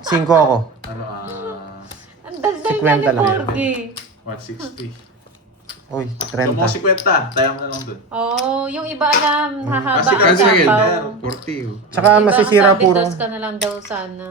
5 ako. Ano, Ang daldal 50 na ni lang. Cordy. 160. Uy, Yung mga 30. 50, tayo mo na lang dun. Oh, yung iba alam, hahaba Kasi ang cancel yun, sapaw. 40. Tsaka Yung iba, masisira ang sabi, puro. dos ka na lang daw sana.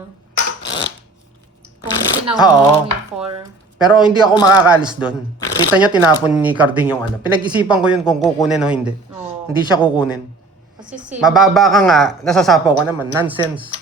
Kung Oo. sinawin mo yung 4. Pero hindi ako makakalis doon. Kita niya tinapon ni Carding yung ano. Pinag-isipan ko yun kung kukunin o hindi. Oo. Hindi siya kukunin. Kasi si... Mababa ka nga, nasasapaw ka naman. Nonsense.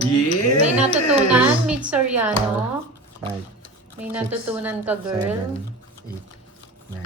Yeah! May natutunan, Mid Soriano. 5, May natutunan ka, girl. 7, 8, 9,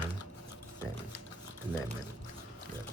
10, 11, 12,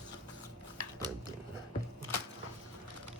13.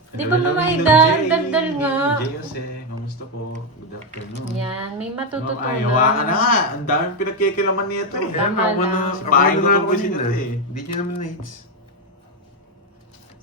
Di ba mamaigan? Daldal nga. Jose, kamusta po? Good afternoon. Yan, may matututunan. Ay, hawakan na nga. Ang daming pinagkikilaman nito eh. Kaya Tama ako na, lang. Si Pahay ako ko na tungkol kanina. sila eh. Hindi niya naman na-hits.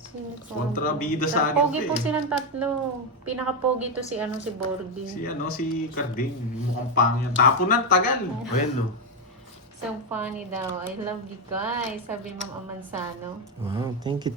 Sino to? Kontrabida sa akin Pogi to po eh. silang tatlo. Pinaka-pogi to si si Borgi. Si Carding. Mukhang pangyan. Tapo na, tagal. Ayan no. So funny daw. I love you guys. Sabi ni Ma'am Amansano. Wow, thank you.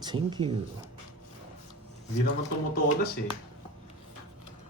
Hindi naman tumutulas eh.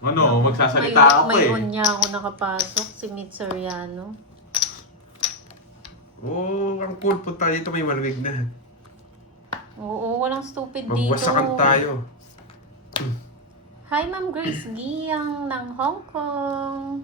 Ano, magsasalita ako may eh. unya ako nakapasok. Si Mid Soriano. Oh, ang cool. Punta dito may maluwig na. Oo, walang stupid dito. Magwasakan tayo. Hi, Ma'am Grace Giyang ng Hong Kong.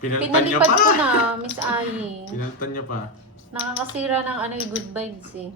Pinalitan niya Pinalipad pa. ko na, Miss Ai. Pinalitan niya pa. Nakakasira ng good vibes eh.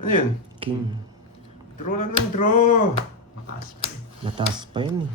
Ano yun? King. Draw lang ng draw. Mataas pa eh. Mataas pa yun eh.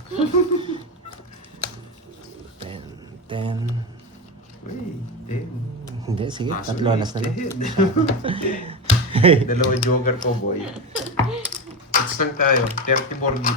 10. Uy, eh. Hindi, sige. Taas Tatlo alas na lang. Dalawa joker ko, boy. Hits lang tayo. 30 Borgi.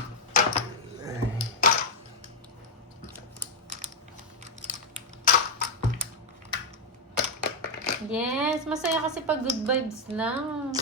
Yes, masaya kasi pag good vibes lang.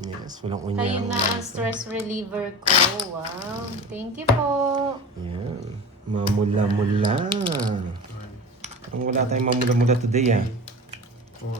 Yes, walang unya. Kayo na ang stress reliever ko. Wow. Thank you po. Yan. Mamula-mula. Parang wala tayong mamula-mula today ah. 4,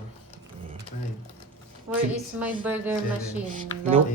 5. Where is my burger machine?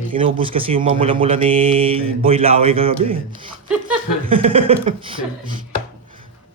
Inubos kasi yung mamula-mula ni Boy Laway kagabi.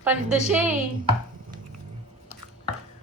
Paldo siya eh.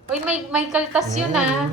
Uy, may kaltas yun ah.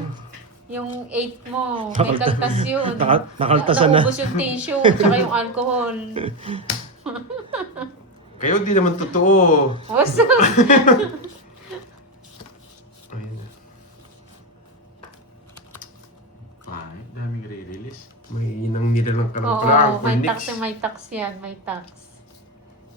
Yung 8 mo, may kaltas yun. Nakaltasan na. Naubos yung tissue, tsaka yung alcohol. Kayo di naman totoo. What's up? Ayun na. Ay, daming re-release. May inang nila ng Oo, kalang may tax may tax yan, may tax.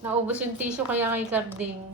Naubos yung tissue kaya kay Carding.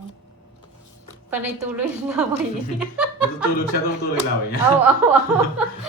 Panay tuloy yung lamay. Natutulog siya, natutulog laway niya. Aw, aw, aw.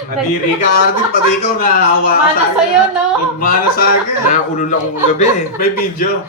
Nadiri ka, Arvin, pati ikaw nahawa ka Mana sa'yo, no? Nagmana sa akin. Naulol ako kagabi eh. May video.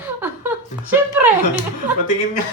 Siyempre. Patingin nga.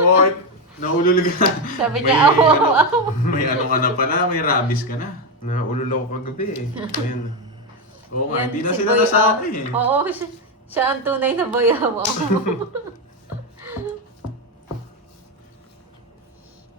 Oy, nahulul ka. Sabi niya, aw, aw, aw. May ano ka na pala, may rabies ka na. Naulol ako kagabi eh. Ayan. Oo nga, Yan, hindi na si sila Boy, nasabi eh. Oo, siya ang tunay na boyaw.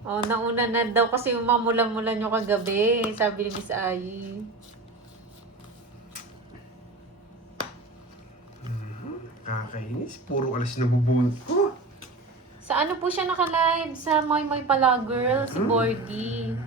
Oh, nauna na daw kasi mamula-mula nyo kagabi, sabi ni Miss Ai. Kakainis. Puro alas na bubunot ko. Sa ano po siya naka-live? Sa Moy Moy Pala Girl, si Borgie.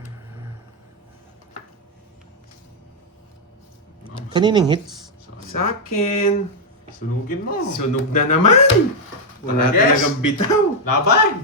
Kaninang hits? Sa akin. Sunugin mo. Sunog na naman. Wala Yes. talagang bitaw. Laban!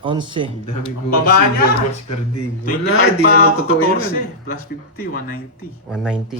11. Ang dami ko. Ang baba niya. Si Carding. 25 Wala, di pa naman ako, totoo 14. yan. Plus 50, 190. 190.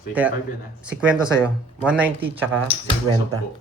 65 yan ah. 50 sa'yo. 190 tsaka 50. Sampo.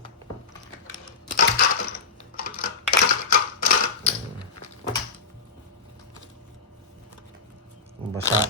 Basa.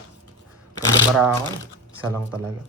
Kung nabara ako, isa lang talaga.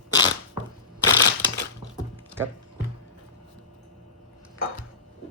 Cut.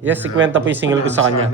Yes, 50 po yung single ko sa kanya.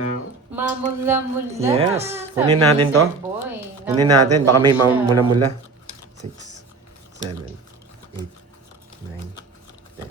Mamula-mula. Yes. sabi Kunin ni natin Sir to. Boy. Kunin natin, baka may Namumula siya. mula-mula. 6, 7, 8, 9, 10,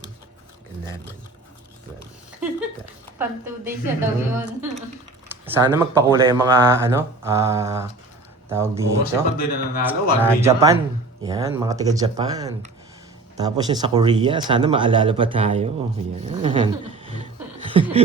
11, 12. Pantuday siya daw yun. Sana magpakulay yung mga tawag Oo, kasi dito. pag doon na nanalo, Japan. Yan, mga taga Japan. Tapos yung sa Korea, sana maalala pa tayo. Yan.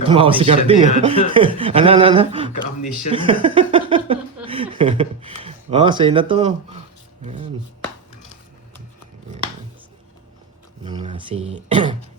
Tumawa si Carding. Ano? Ka-amnesia. Oh, sa'yo na to. Yan. Si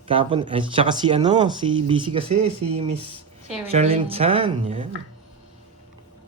kapon tsaka si si busy kasi si Miss Sherlyn Chan. Yan.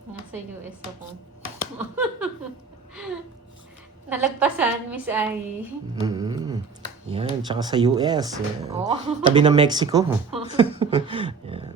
Nasa US ako. Nalagpasan, Miss Ai. Yan, tsaka sa US. Yan. Oh. Tabi ng Mexico. Yan.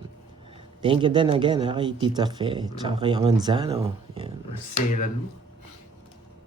Thank you din again kay Tita Fe, tsaka kay Manzano. Yan. Selan mo.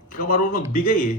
Ikaw marunong magbigay eh.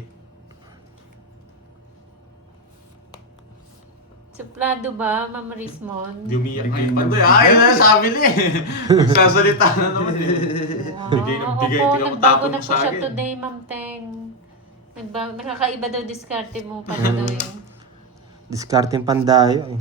Suplado ba, Ma'am Rismon? Di umiyak ngayon Pandoy. Ay, sabi niya eh. Nagsasalita na naman eh. Bigay ng bigay, Opo, di ka nagbago matapon na po sa siya akin. today, Ma'am Teng. Nakakaiba daw diskarte mo, Pandoy. Discarding pandayo.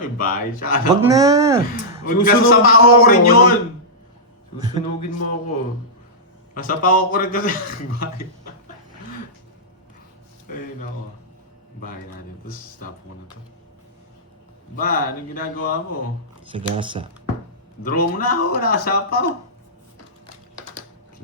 May bahay siya. Wag na! Huwag ka sasapaw ko rin yun. Susunugin mo ako. Nasapaw ko rin kasi bahay. Ay, nako. Bahay natin. Tapos stop ko na to. Ba, anong ginagawa mo? Sagasa. Draw mo na ako, nakasapaw.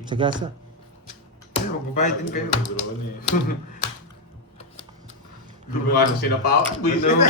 Sagasa. Ay, magbabayad din kayo. Draw na eh. Hindi ko nga sinapaw. Buisit na.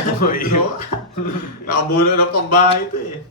Nakabuno na pang bahay ito eh.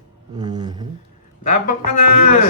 Labang ka na!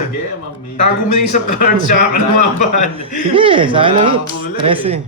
Sige, ma'am. Tago mo na yung isang card, tsaka ka lumaban. Sige, sa ano Wala, Stress eh.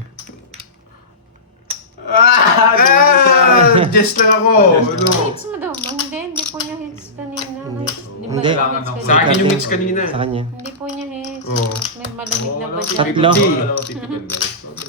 Just lang ako. Ano? Hits mo daw ba? Hindi po niya hits kanina. Di ba Hindi. yung hits Sa kanina? akin yung hits kanina. Sa kanya. Hindi po niya hits. Oo. May malamig na ba dyan? Tatlo.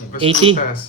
Basta 80. putas.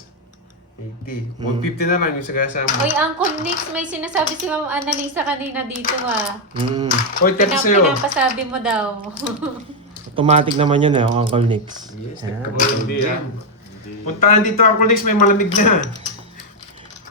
80. 150 na lang yung sagasa mo. Oy, Uncle Nix, may sinasabi si Ma'am Annalisa kanina dito Oy, 30 sa'yo. Pinapasabi mo daw. Automatic naman yun Uncle Nix. Yes, Yan. Hindi ah. Puntahan dito ako, Nix, may malamig na.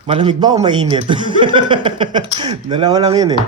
Malamig ba o mainit? Dalawa lang yun eh.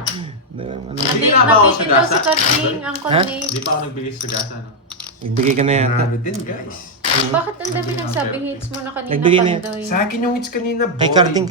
Hindi na ba ako sa Nabitin daw gasa? si Kating, Uncle Ha? Nix. Hindi pa ako nagbigay sa gasa, no? Nagbigay ka na yata. Marami din, guys. Bakit ang dami nagsabi hits mo na kanina, Nagbigay na- Pandoy? Sa akin yung hits kanina, boy. Kay Karting.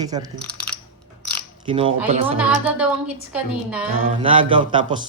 Kinuha ko pala Ayun, sa kanya. naagaw daw ang hits kanina. Naagaw tapos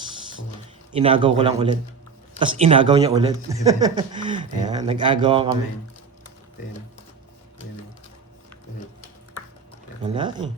inagaw ko lang ulit. Tapos inagaw niya ulit. Ayan, nag-agawan kami. 10. Wala eh.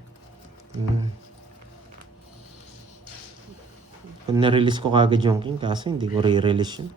Kung na-release ko kagad yung King, kaso hindi ko re-release yun.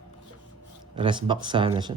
Rest back sana siya.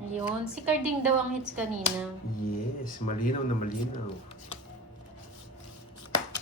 Ayun, si Carding daw ang hits kanina. Yes, malinaw na malinaw.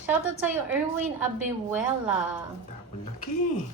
Shoutout sa'yo, Erwin Abiwela. Tapon laki.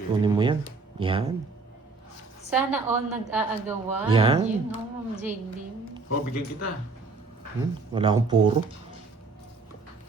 Kunin mo yan. Yan. Sana all nag-aagawan. Yan. Yun, no, Ma'am Jane Lim. Oh, bigyan kita. Wala akong puro.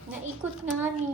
Naikot nga ni...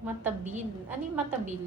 Matabil. Ano yung matabil?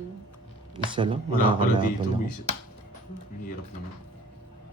Isa lang. Wala pala Nakakalaban dito, ako. bisit. Ang hirap naman.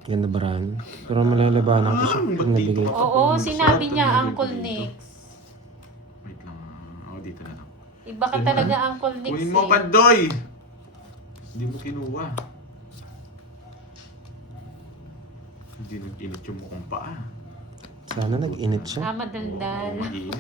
Ganda barahan. Pero malalabanan ko siya. ba't Pag nabigay dito? ko. Oo, sinabi niya, Uncle Dito. Nix. Wait lang. Ako dito na lang. Iba ka talaga, Uncle Nix Kunin mo, eh. Pandoy! Hindi mo kinuha. Hindi nag-init yung mukhang paa. Sana nag-init siya. Madaldal. Mag-iinit.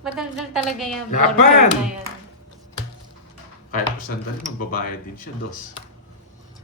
Madaldal talaga yan. Laban! Border na yan. Kahit pa sandali, magbabayad din siya, dos.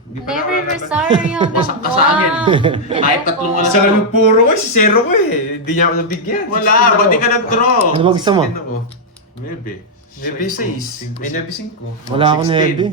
Never Rosario ng Wasak ka sa akin. buwan. Kahit tatlong wala. Isa lang yung puro ko, si Zero ko eh. Hindi niya ako nabigyan. Wala, ba't di ka nag-draw? Ano ba gusto mo? 16 ako. 9. Nebe 6. May Nebe 5. Wala ako na Nebe.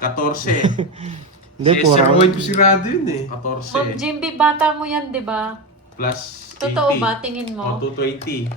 14. Hindi, Si puro Zero ako. ko yung sigurado yun eh. 14. Ma'am Jimby, bata mo yan, di ba? Plus 80. Totoo ba? Tingin mo? O, 220.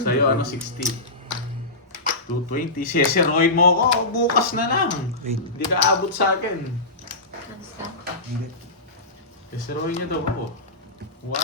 Sa'yo, ano, 60. 220. Seseroy mo ko, bukas na lang. Hindi ka abot sa akin. Basta. Seseroy niya daw ako. Wow.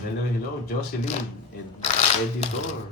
Hello, Jocelyn. And Editor.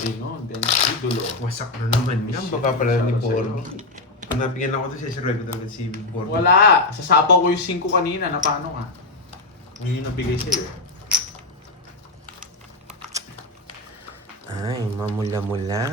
Ringon. Then, Idolo. Wasak na naman yan. Baka pala ni Porgy. Kung nabigyan ako to, sisirway ko talaga si Porgy. Wala. Sasapaw ko yung 5 kanina. Na paano nga? Yun yung nabigay sa'yo. Ay, mamula-mula.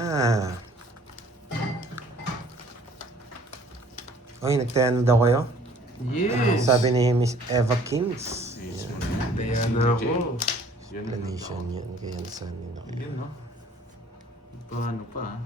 Oy, nagtayan daw kayo? Yes. Sabi ni Miss Eva Kings. Kaya na ako. Yun Explanation yan. Kaya saan nila. Yun, no? Paano pa?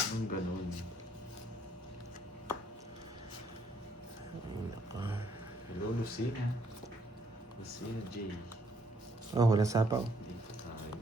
Anong ganun? Hello, Lucina. Lucina J. Oh, walang sapaw. Dito tayo.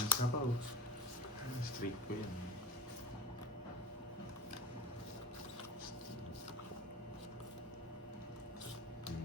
Ang sabaw. Straight ko yan.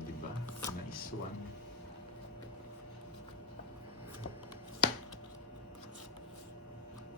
Diba? Nice one.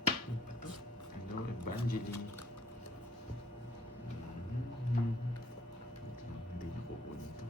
Hello, Evangeline. Hindi na kukunin to.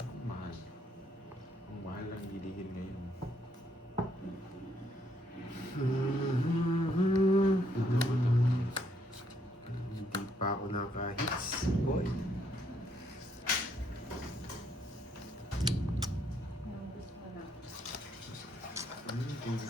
Ang mahal. Ang mahal lang bilihin ngayon. Hindi pa ako nakahits. Boy.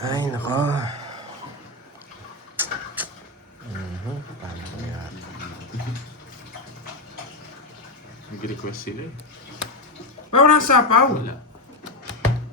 Ay, nako. Paano ba yan? Nag-request sila eh. Walang sapaw. Wala.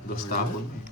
Dos tapon eh.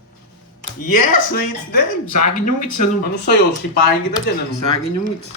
Yes! It's them! Sa akin yung hits, ano? Ano sa'yo? Sipahin kita dyan. Ano? Sa akin yung hits.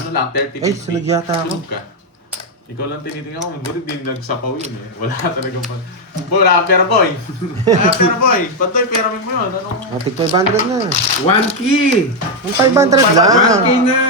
Ano lang? 30-50. Ay, sunog yata ako. Sunog ka. Ikaw lang tinitingnan ko. Buti din nagsapaw yun eh. Wala talaga pa. Boy, wala kang pera boy. Wala kang pera boy. Patoy, pera mo yun. Ano? Matig 500 na. 1K! Yung 500 lang. 1K na!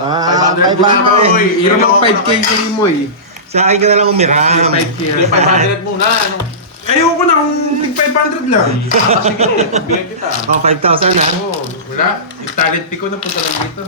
Ah, 500 muna 500. boy. Iro mo 5K kayo mo eh. Sa akin ka na lang umiram. 5K Hindi, na. 500 muna. Ano? Ayoko na kung tig 500 lang. Ah, sige. Bigyan kita. Oh, 5,000 na. Oo, wala. Yung talent pick ko na punta lang dito.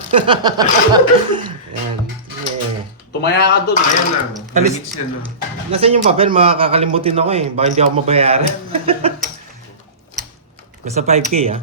Ayan. Yeah. Tumaya ka doon. Ayan lang. Alis- Hits na. Nasaan yung papel? Makakalimutin ako eh. Baka hindi ako mabayaran. Basta 5K ah.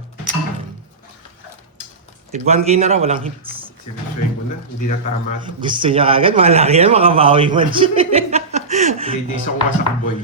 Tig 1K na raw, walang hits. Seryosoy ko na. Hindi na tama to. Gusto niya kagad, malaki yan, makabawi man siya. 3 days ako kasakboy.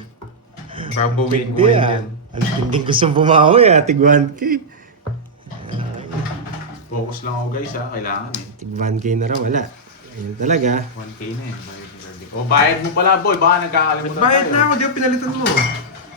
Babawin ko Hindi ngayon ah. yan. Ang tinding gustong bumawi ah, tig 1K. Focus lang ako guys ha. Kailangan eh. Tig 1K na raw, wala. Ayan talaga. 1K na eh. Bayad ni Randy. O bayad mo pala boy. Baka nagkakalimutan Bayad na ako, di ba pinalitan mo?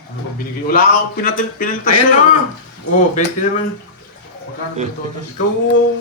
Ano ba binigay? Wala akong pinalitan Ayan sa'yo. o! Oh, 20 naman. Magkano ito? Ikaw,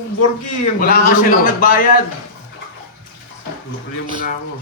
Borgi. Ang Wala gulo kasi mo. lang nagbayad. Nukuli mo na ako.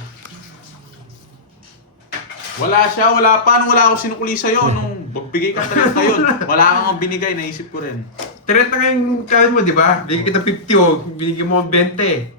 Wala siya, wala pa. Nung wala akong sinukuli sa'yo. Nung magbigay ka 30 yun. Wala kang binigay, naisip ko rin. 30 nga yung kaya mo, di ba? Bigyan kita 50 o, binigyan mo ang 20.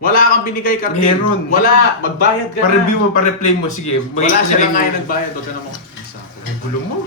Wala kang binigay, Cardi. Meron. Wala, magbayad ka Pa-review na. mo, pa-replay mo. Sige, Wala siya lang mo. ngayon nagbayad. Huwag ka na mo. Isa ako. Ang gulo mo.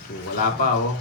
So, wala pa, oh.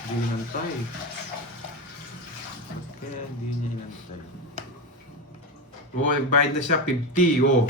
Hindi inantay. Kaya hindi niya inantay. Oo, nagbayad na siya 50. Oo.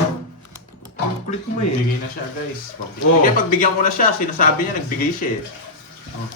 Ang kulit mo eh. Bigay na siya, guys. Oo. Kaya pagbigyan ko na siya, sinasabi niya, nagbigay siya eh. Oh.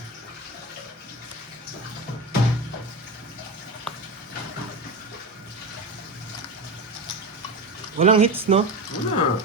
Walang hits, no? Wala.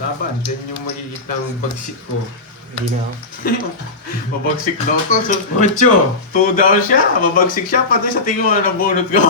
Laban. Diyan yung makikitang bagsik ko. Hindi na ako. Mabagsik daw to. So, 8. 2 daw siya. Mabagsik siya. Pati sa tingin mo na bunot ko.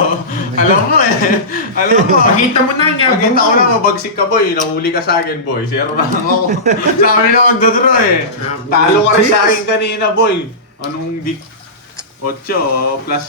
Alam mo eh. Alam mo. Pakita mo na niya. Pagkita ko na mabagsik ka boy, nahuli ka sa akin boy. Zero na lang ako. Sabi na magdodro eh. Talo ka rin sa akin kanina boy. Anong di... 8 plus...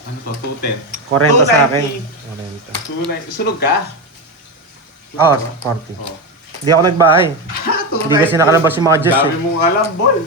Ano to? 210. 40 sa akin. 290. Sunog ka? Oh, 40. Oo. Hindi ako nagbahay. Hindi kasi nakalabas yung mga Diyos Dami eh. mong alam boy.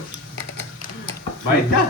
Bayad ka.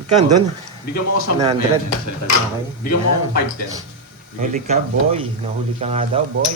Ikaw doon. Bigyan mo ako sa... 100. Ayan, salita ko. Okay. Bigyan mo ako 510. Huli ka, boy. Nahuli ka nga daw, boy.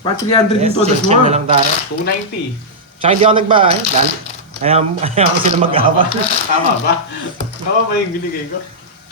Pa 300 yung todas mo. check mo lang tayo. 290. Tsaka hindi ako nagbahay. Ayaw ko sila mag-awa. Tama ba? Tama ba yung binigay ko?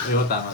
Ayun, tama.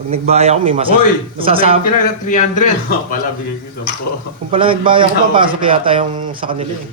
Pag nagbahay ako, may Hoy! masasabi. 290 lang na 300. Pala, bigay ko 10. Kung pala nagbahay ako, papasok yata yung sa kanila eh.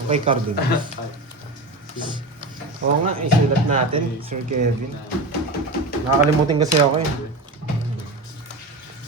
Okay, Cardin. Oo nga, isulat natin, Sir Kevin. Nakakalimutin kasi ako eh.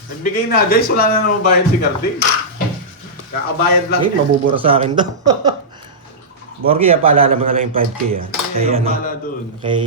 Nagbigay na guys, wala na naman bayad si Carding. Kakabayad lang. Wait, mabubura sa akin daw. Borgie, paalala mo na lang yung 5K ah. Kay Ang ano? bala doon. Kay...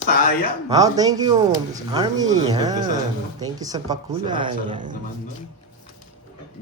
Sayang. Wow, thank you, Miss Army. Yan. Thank you sa pakulay. Sarap Yan. naman nun.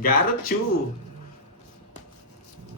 Garot you.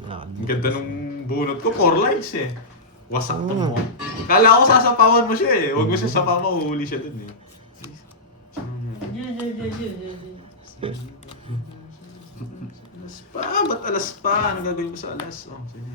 Ang ganda nung bunot ko, 4 lines eh. Wasak to mo. Kala ko sasapawan mo siya eh. Huwag mo siya sapawan, mahuhuli siya dun eh. Alas pa, ba't alas pa? Ano gagawin ko sa alas? Oh, sige.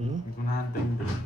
Hindi ko nahantayin doon.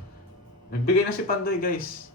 Nagbigay na si Pandoy guys.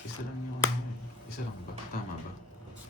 Isa lang yung ano eh. Isa lang ba? Tama ba?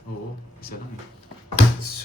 Oo, isa lang eh.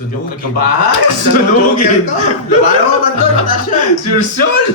Yung nagkabahay! Sunugin! Paano mo Pandoy? Mataas yan! Sursol!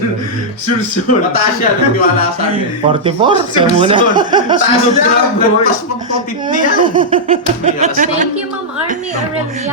Sursol! Mataas yan, nagtiwala ka sa akin. 44? Kaya muna. Taas yan! Nagpas pang 50 yan! Thank you, Ma'am Army Aurelia.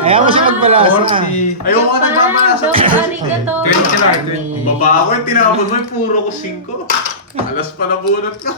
Ayaw mo siya magbalasa. 40. Ayaw ko nagmamalasa. Japan, arigato. 20 lang, Army. Baba ako yung tinapon mo, yung puro ko 5. Alas pa nabunot ka.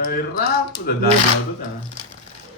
Ay, rap! Dadami na doon ah.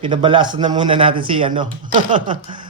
Pinabalasan na muna natin si ano.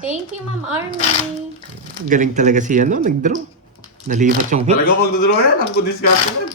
Thank you, Ma'am Army. Galing talaga si ano, nag-draw. Nalipat yung hit. Talaga magdodraw yan, ang kudiscard ko yan.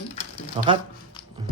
Bakat.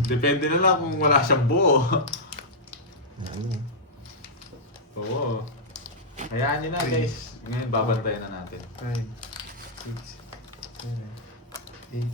Depende na lang kung wala siyang buo. Oo. Hayaan nyo na guys. Ngayon babantayan na natin. 5, 6, 7,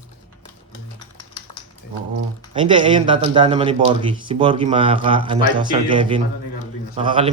8. Oo. Ay hindi, ayun tatandaan naman ni Borgie. Si Borgie ano to, 5K Sir yung Kevin. ano ni Garding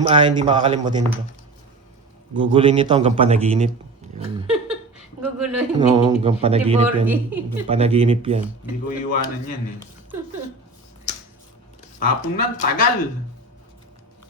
na Hindi makakalimutin to. Gugulin nito hanggang panaginip. Yan. Guguluhin Oo, hanggang panaginip yan. Borgie. Hanggang panaginip yan. Hindi ko iwanan yan eh. Tapong na, tagal!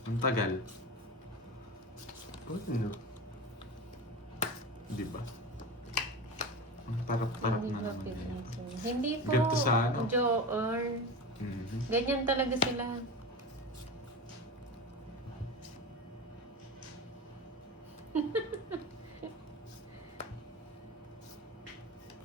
Ang tagal. Ano? Di ba? Ang tarap-tarap Hindi na ba naman yan. Pilipinas? Hindi po. Ganito sa ano? Joer. Mhm. Ganyan talaga sila.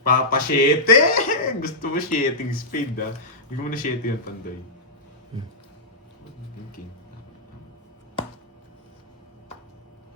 Papa 7! Gusto mo 7 speed ah. Hindi ko muna 7 yung Pandoy. Thinking.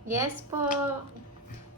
Yes po.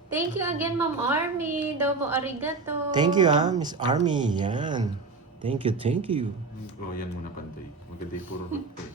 Thank you again, Ma'am Army. Domo arigato. Thank you Miss Army. Yan. Thank you, thank you. Oh, yan muna Pandoy. Maganda yung puro root eh.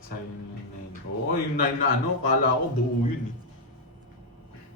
Sayang yung 9. Oo, yung 9 na ano, kala ko buo yun eh.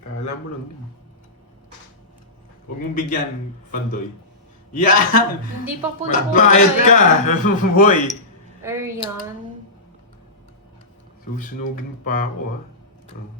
Kala mo lang din. Huwag mong bigyan, Pandoy. Yan! Hindi pa po Magbayad ka! Boy! Arian. Susunugin pa ako ha. Oh.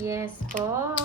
Yes po.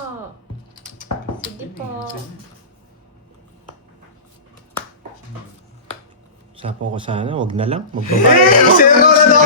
Sige po. Sapo ko sana, wag na lang. Magbabayad. Eh! Zero na daw!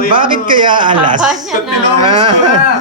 Bakit kaya alas? Papa niya na.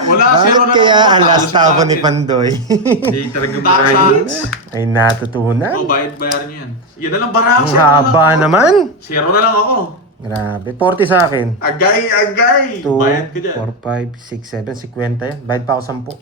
Wala, zero Bakit na kaya lang. alas Alas tapo sa ni akin. Pandoy? Hindi talaga Tax marami. chance. Ay natutunan. Oh, bayad-bayar niyo yan. Yan na lang, barako. Ang haba naman. Zero na lang ako. Grabe. 40 sa akin. Agay! 2, Bayad ka dyan. 4, 5, 6, 7, 50 yan. Bayad pa ako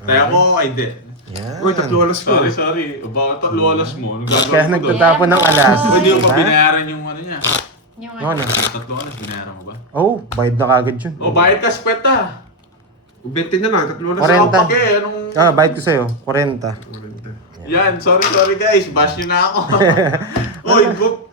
10. Kaya mo, ay di. Yan. Uy, tatlo alas ko. Sorry. Bakit tatlo alas mo? Anong gagawin Kaya mo doon? nagtatapon ng alas. Pwede mo Diba? pa binayaran yung ano niya. Yung Ano na? Tatlo alas, binayaran mo ba? Oh, bayad na kagad yun. Oh, bayad ka, speta. 20 na lang, tatlo alas. 40. Sa pake, anong... Ah, bayad ko sa'yo. 40. Yan, sorry guys. Bash nyo na ako. Oy, book.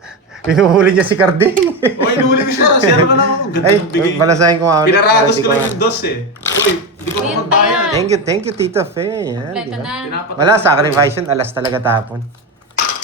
Pinuhuli niya si Carding. Oy, inuuli ko siya. Zero na lang ako. Ganda Ay, ng bigay. balasahin ko nga ulit. Pinaragos ko Para lang di yung dos eh. Uy, di ko Uy, na magbayad. Thank you, Tita Fe. Yan, Kompleto di ba? na. Pinapat- Wala, sacrifice yun. Alas talaga tapon.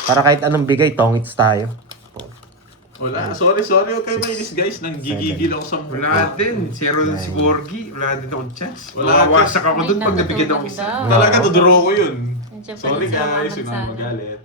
Para kahit anong bigay, tongits tayo. Wala, sorry. Huwag kayo mainis guys. Nang gigigil ako sa mukha. Wala din. Zero din si Borgie. Wala din akong chance. Wala. Mawawasak ako dun May pag nabigyan ako natutunan isa. daw. Talaga, duduro ko yun. Nandiyan pa Sorry din sila guys, Mama yun Sana. ang magalit.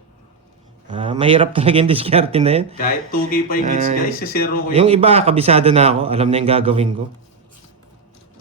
Mahirap talaga yung diskarte na yun. Kahit 2K pa yung hits guys, si zero ko Yung yun. iba, kabisado na ako. Alam na yung gagawin ko.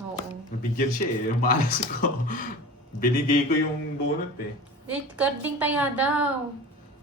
Oo. Nabigyan siya eh, malas ko. Binigay ko yung bunot eh. Wait, Carding taya daw.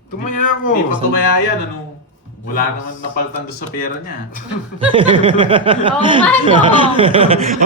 Tumaya ako. Hindi pa tumaya yan, ano? Wala naman napalitan doon sa pera niya. Oo nga, no.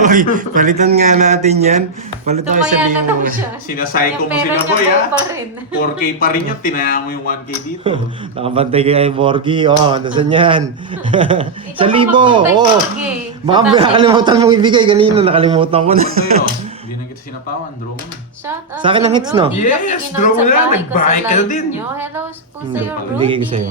Oy, palitan nga natin yan. Palitan Tumaya sabihin na mo daw nga. siya. Sinasay ko Yung mo pera sila, niya boy, po ha? pa rin. 4K pa rin yun, tinaya mo yung 1K dito. Nakabantay kay Borgie. Oh, nasan yan? Ikaw Sa pa libo. magbantay, Oh. Borgie. Baka Sa tatay nakalimutan mo. mong ibigay. Kanina nakalimutan ko na. Ito yun. Hindi na kita sinapawan, draw mo na. Shout out Sa akin ang hits, no? Rudy, Yes, nakikinood draw sa na. bahay ko sa Nagbahay ka na live din. nyo. Hello po Hindi, sa'yo, Rudy. bigay ko sa'yo.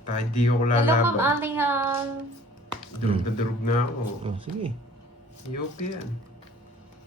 Tayo di ako Hello, Ma'am lalaban. Alihang. Durog na durog na ako. Oh, sige. Yup yan.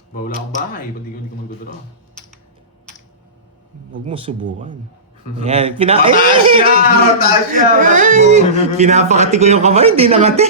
Bawala akong bahay, ba't di ko mag-draw? Huwag mo subukan. Ayan, Mataas siya! Mataas siya! Pinapakati ko yung kamay, hindi nakati.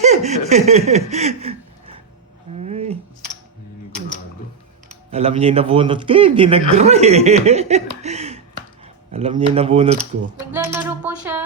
Ay, Sigurado. alam niya yung nabunot ko, hindi nag-draw eh. Alam niya yung nabunot ko. Naglalaro po siya.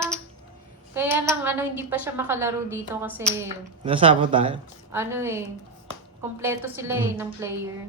Kaya lang, hindi pa siya makalaro dito kasi, Nasa pa tayo? kompleto sila ng player.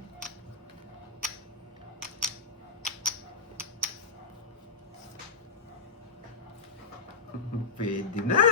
Pwede na.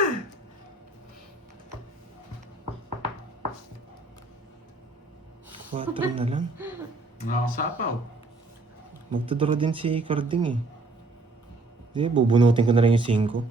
Quatro na lang. Nakasapaw. Magtudraw din si Carding eh. Sige, bubunutin ko na lang yung 5.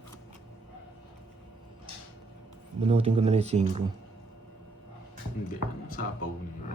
Bunutin ko na lang yung 5. Hindi, sapaw niya.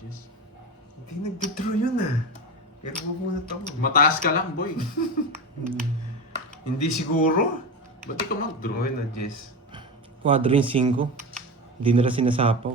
Yes. Hindi nagtidraw yun ah. Pero bubunot ako. Mataas ka lang, boy. Hindi siguro. Ba't di ka mag-draw? Okay na, Jess. Quadro yung 5. Hindi nila sinasapaw.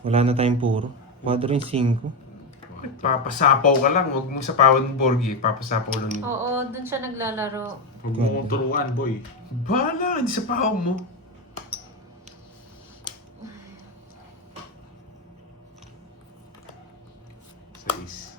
Wala na tayong puro. Quadro yung 5. Papasapaw ka lang. Huwag mong sapawan ng Borgie. Papasapaw lang yun. Oo, dun siya naglalaro. Huwag mo kong turuan, boy. Bala, hindi sapaw mo. Sais.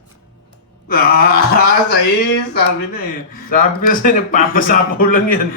Sais! Sabi na eh. Sabi ko na sa'yo, nagpapasapaw lang yan.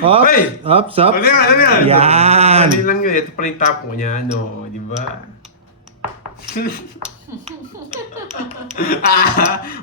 Up! Hey! Up! Up! Ano yan? Ano yan? Yan! Ano lang yun? Ito pala yung tapo niya, ano, di ba?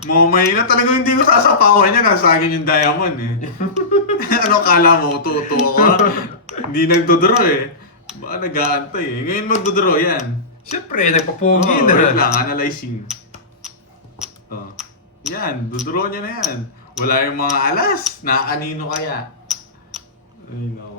Mamay na talagang hindi ko sasapawan niya. Nasa akin yung diamond eh. Ano kala mo? Tuto ko? Hindi nagdodraw eh. Baka nag-aantay eh. Ngayon magdodraw yan. Siyempre, nagpapogi na. Wait lang. Analyzing. Oh. Yan. Dodraw niya na yan. Wala yung mga alas. Nakakanino kaya? Ay no.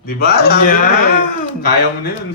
Diba? Sabi Yan. ko eh. Kaya mo na yun.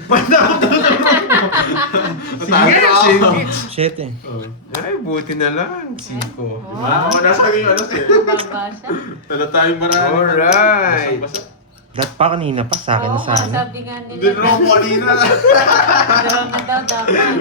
Sige, sige. 7. Oh. Ay, buti na lang. 5. Diba? Nasa akin yung alas eh. Baba siya. Tala tayong marami. Alright. Basa-basa. Dat pa kanina pa sa akin Oo na nga, sana. sabi nga Hindi nila. na ako kanina. Draw na daw dapat.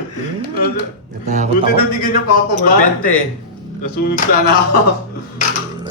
Natakot Buti ako. na hindi ganyan papaba. 20. Nasunog sana ako.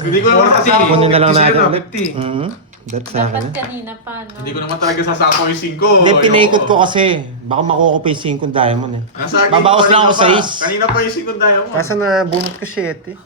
Hindi ko naman 40. sasapaw. Kunin na lang 50 natin sila, ulit. 50. Dat sa akin Dapat na. kanina pa, no? Hindi ko naman talaga sasapaw yung 5. Hindi, pinaikot ko kasi. Baka makuha ko pa yung 5 diamond eh. Babawas lang ako sa is. Kanina pa yung 5 diamond. Kaso na bunot ko 7.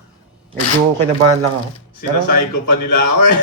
Medyo kinabahan lang ako. Sinasay ko pa nila ako eh.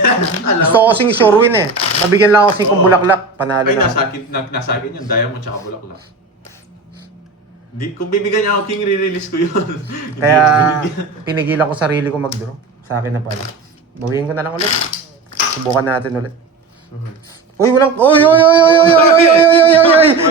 Alam Gusto ko kasing sure win eh. Nabigyan lang ako 5 bulaklak. Panalo Ay, na. nasa akin yung diamond tsaka bulaklak. Kung bibigyan niya ako king, re-release ko yun. Kaya pinigilan ko sarili ko mag-draw. Sa akin na pala. Bawiin ko na lang ulit. Subukan natin ulit. Uy, walang... Uy!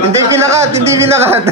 Hindi pinakat! Hindi pinakat!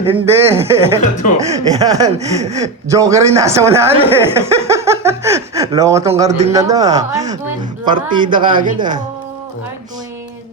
Hindi! Yan! Joker rin nasa unahan eh! Loko tong carding na na. Partida ka agad ah. Argwen.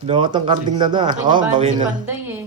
Loko tong carding na na. Oh, Kinabahan bawiin si na. Panday eh.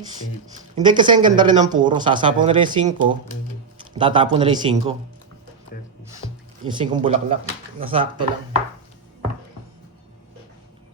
Hindi kasi ang ganda rin ng puro. Sasapaw na rin yung 5. Tatapon na rin yung 5. Yung 5 bulaklak. Nasakto lang.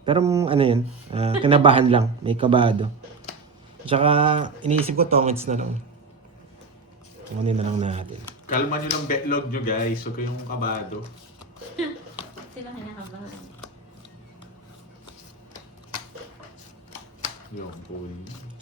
Pero ano yun, kinabahan lang. May kabado. Tsaka iniisip ko tongits na lang. Kunin na lang natin. Kalma nyo ng betlog nyo guys. Huwag kayong kabado. Sila kinakabahan. Yung boy.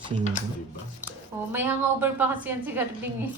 5. Diba? Oh, may hangover pa kasi yan si Garding eh.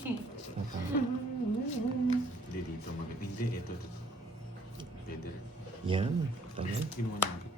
Hindi dito mag... Hindi, ito. Pwede rin. Yan. Tagal. Kinuha natin.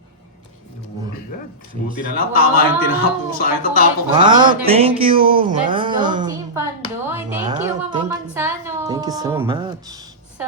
Agad. Buti na lang. Wow! Tama yung tinapo ko sa akin. Tatapos ko sa Wow, akin. thank you. Let's go, Wow. Team Pandoy. Thank you, Wow, Mama thank you. Manzano. Thank you so much. Sa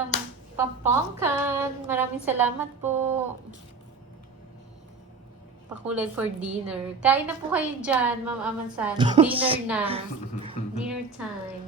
Kapongkan. Maraming salamat po. Pakulay for dinner. Kain na po kayo dyan, Ma'am Amansano. Dinner na. Dinner time.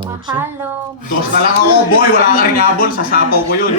Mahalo. Dos na lang ako, boy. Wala ka ring habol. Sasapaw ko yun.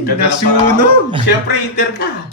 Ganda na pala ako. Siyempre, Inter ka.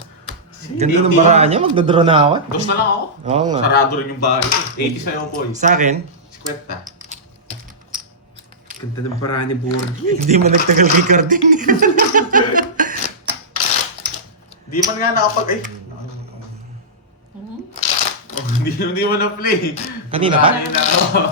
Ganda ng baka niya, magdodraw na ako. Dos na lang ako. Oo nga. Sarado rin yung bahay. 80 sa'yo, boy. Sa akin, 50. Ganda ng paraan ni Bordy. hindi mo nagtagal kay Carding. Di man nga nakapag... Ay. Oh, hindi mo na-play. Kanina ba? Kanina, oh.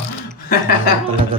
Talaga to.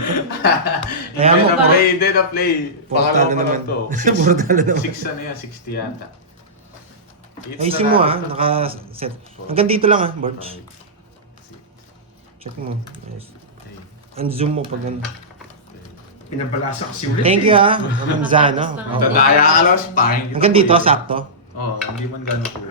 Kaya Hindi mo, na-play, hindi na-play. Portalo Pangalawa pa naman. lang to. Portalo naman. 6 ano yan, 60 yata. Ayusin mo naka-set. Hanggang dito lang Borch. Check mo. Yes. Un-zoom mo pag ano. Pinabalasa kasi ulit. Thank you Manzano. Dadaya ka lang, spahin kita. Hanggang dito, boy. sakto. Oo, hindi man gano'n po.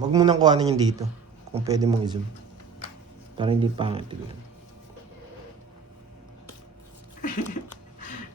Huwag mo nang kuhanin yung dito. Kung pwede mong i-zoom. Para hindi pangit. Tignan.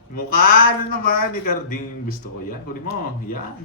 Mukha na naman ni Carding. Gusto ko yan. Huli mo, yan.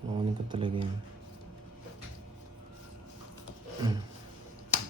Makunin ko talaga yun.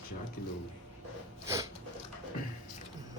Jackie Lowe.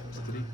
Street.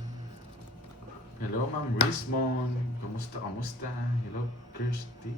Hello, Ma'am Rismon. Kamusta? Hello, Kirsty.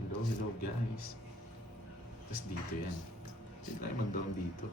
Hello, guys. Tapos dito yan. Sino tayo mag-down dito?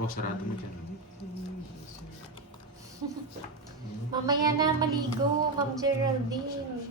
Oh, sarado mo dyan. Mamaya na maligo, Ma'am Geraldine.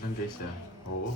Lang guys Oo.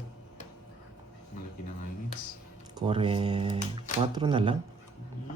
Malaki na nga yung hits. 4 na lang.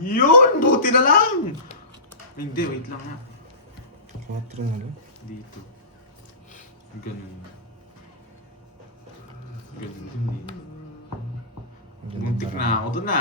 Yun! Buti na lang! Hindi, wait lang nga. 4 na lang. Dito. Ganun. Ganun din dito. Muntik na ako dun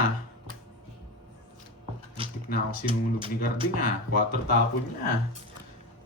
Muntik na ako sinunog ni Carding 4 tapon niya.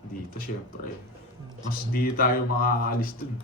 Dito syempre. Mas di tayo makakaalis dun.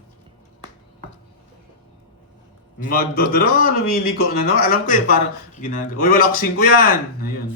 Magdodraw, lumiliko na naman. Alam ko parang ginagawa. Uy, wala ko 5 yan! Ayun.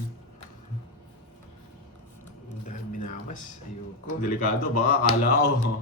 Dahil binawas. Ayoko. Delikado, baka akala ko.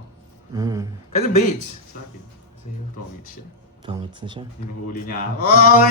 Kasi Bates. Sa akin. Sa'yo. Tongit siya. Tangits na siya. Hinuhuli niya ako.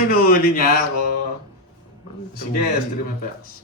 Hinuhuli niya ako. Sige, stream effects.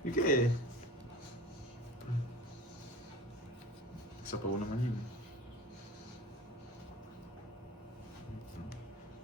Sige. Sapaw naman yun.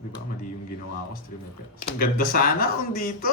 Di ba, mali yung ginawa ko, stream effects. Ang ganda sana kung dito.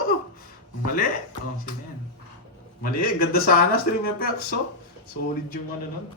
Mali. Oh, sino yan? Mali, ganda sana stream effects. So, solid yung ano nun.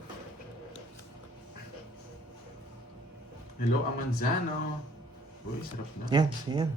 Hello, Amanzano. Uy, sarap na. Yan, yan.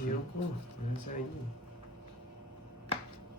Ayoko. Ano sa inyo?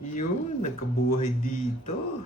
Yun, nagkabuhay dito.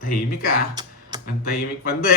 Tahimik Ang tahimik panday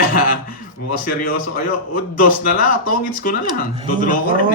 Mukhang seryoso kayo. O, 2 na lang. Tongits ko na lang. Dodraw ko rin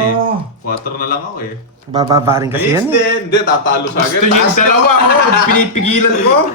4 na lang ako Bababa rin kasi yan. Hindi, tatalo sa akin. Gusto niyo yung dalawa ako. Pinipigilan ko.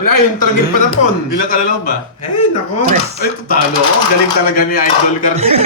Wala, yung talagang panapon. Ilan ka na lang ba? Nako. Ay, tatalo ako. Galing talaga ni Idol Carding.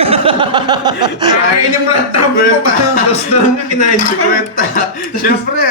Kakainin mo lang tabo ko pa. Dos na lang nga, kinain ko. 50. Siyempre,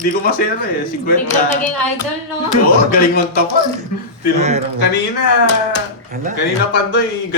di ko masera 50. Biglang naging idol, no? Oo, galing magtapon. Kanina, Ala. kanina Pandoy,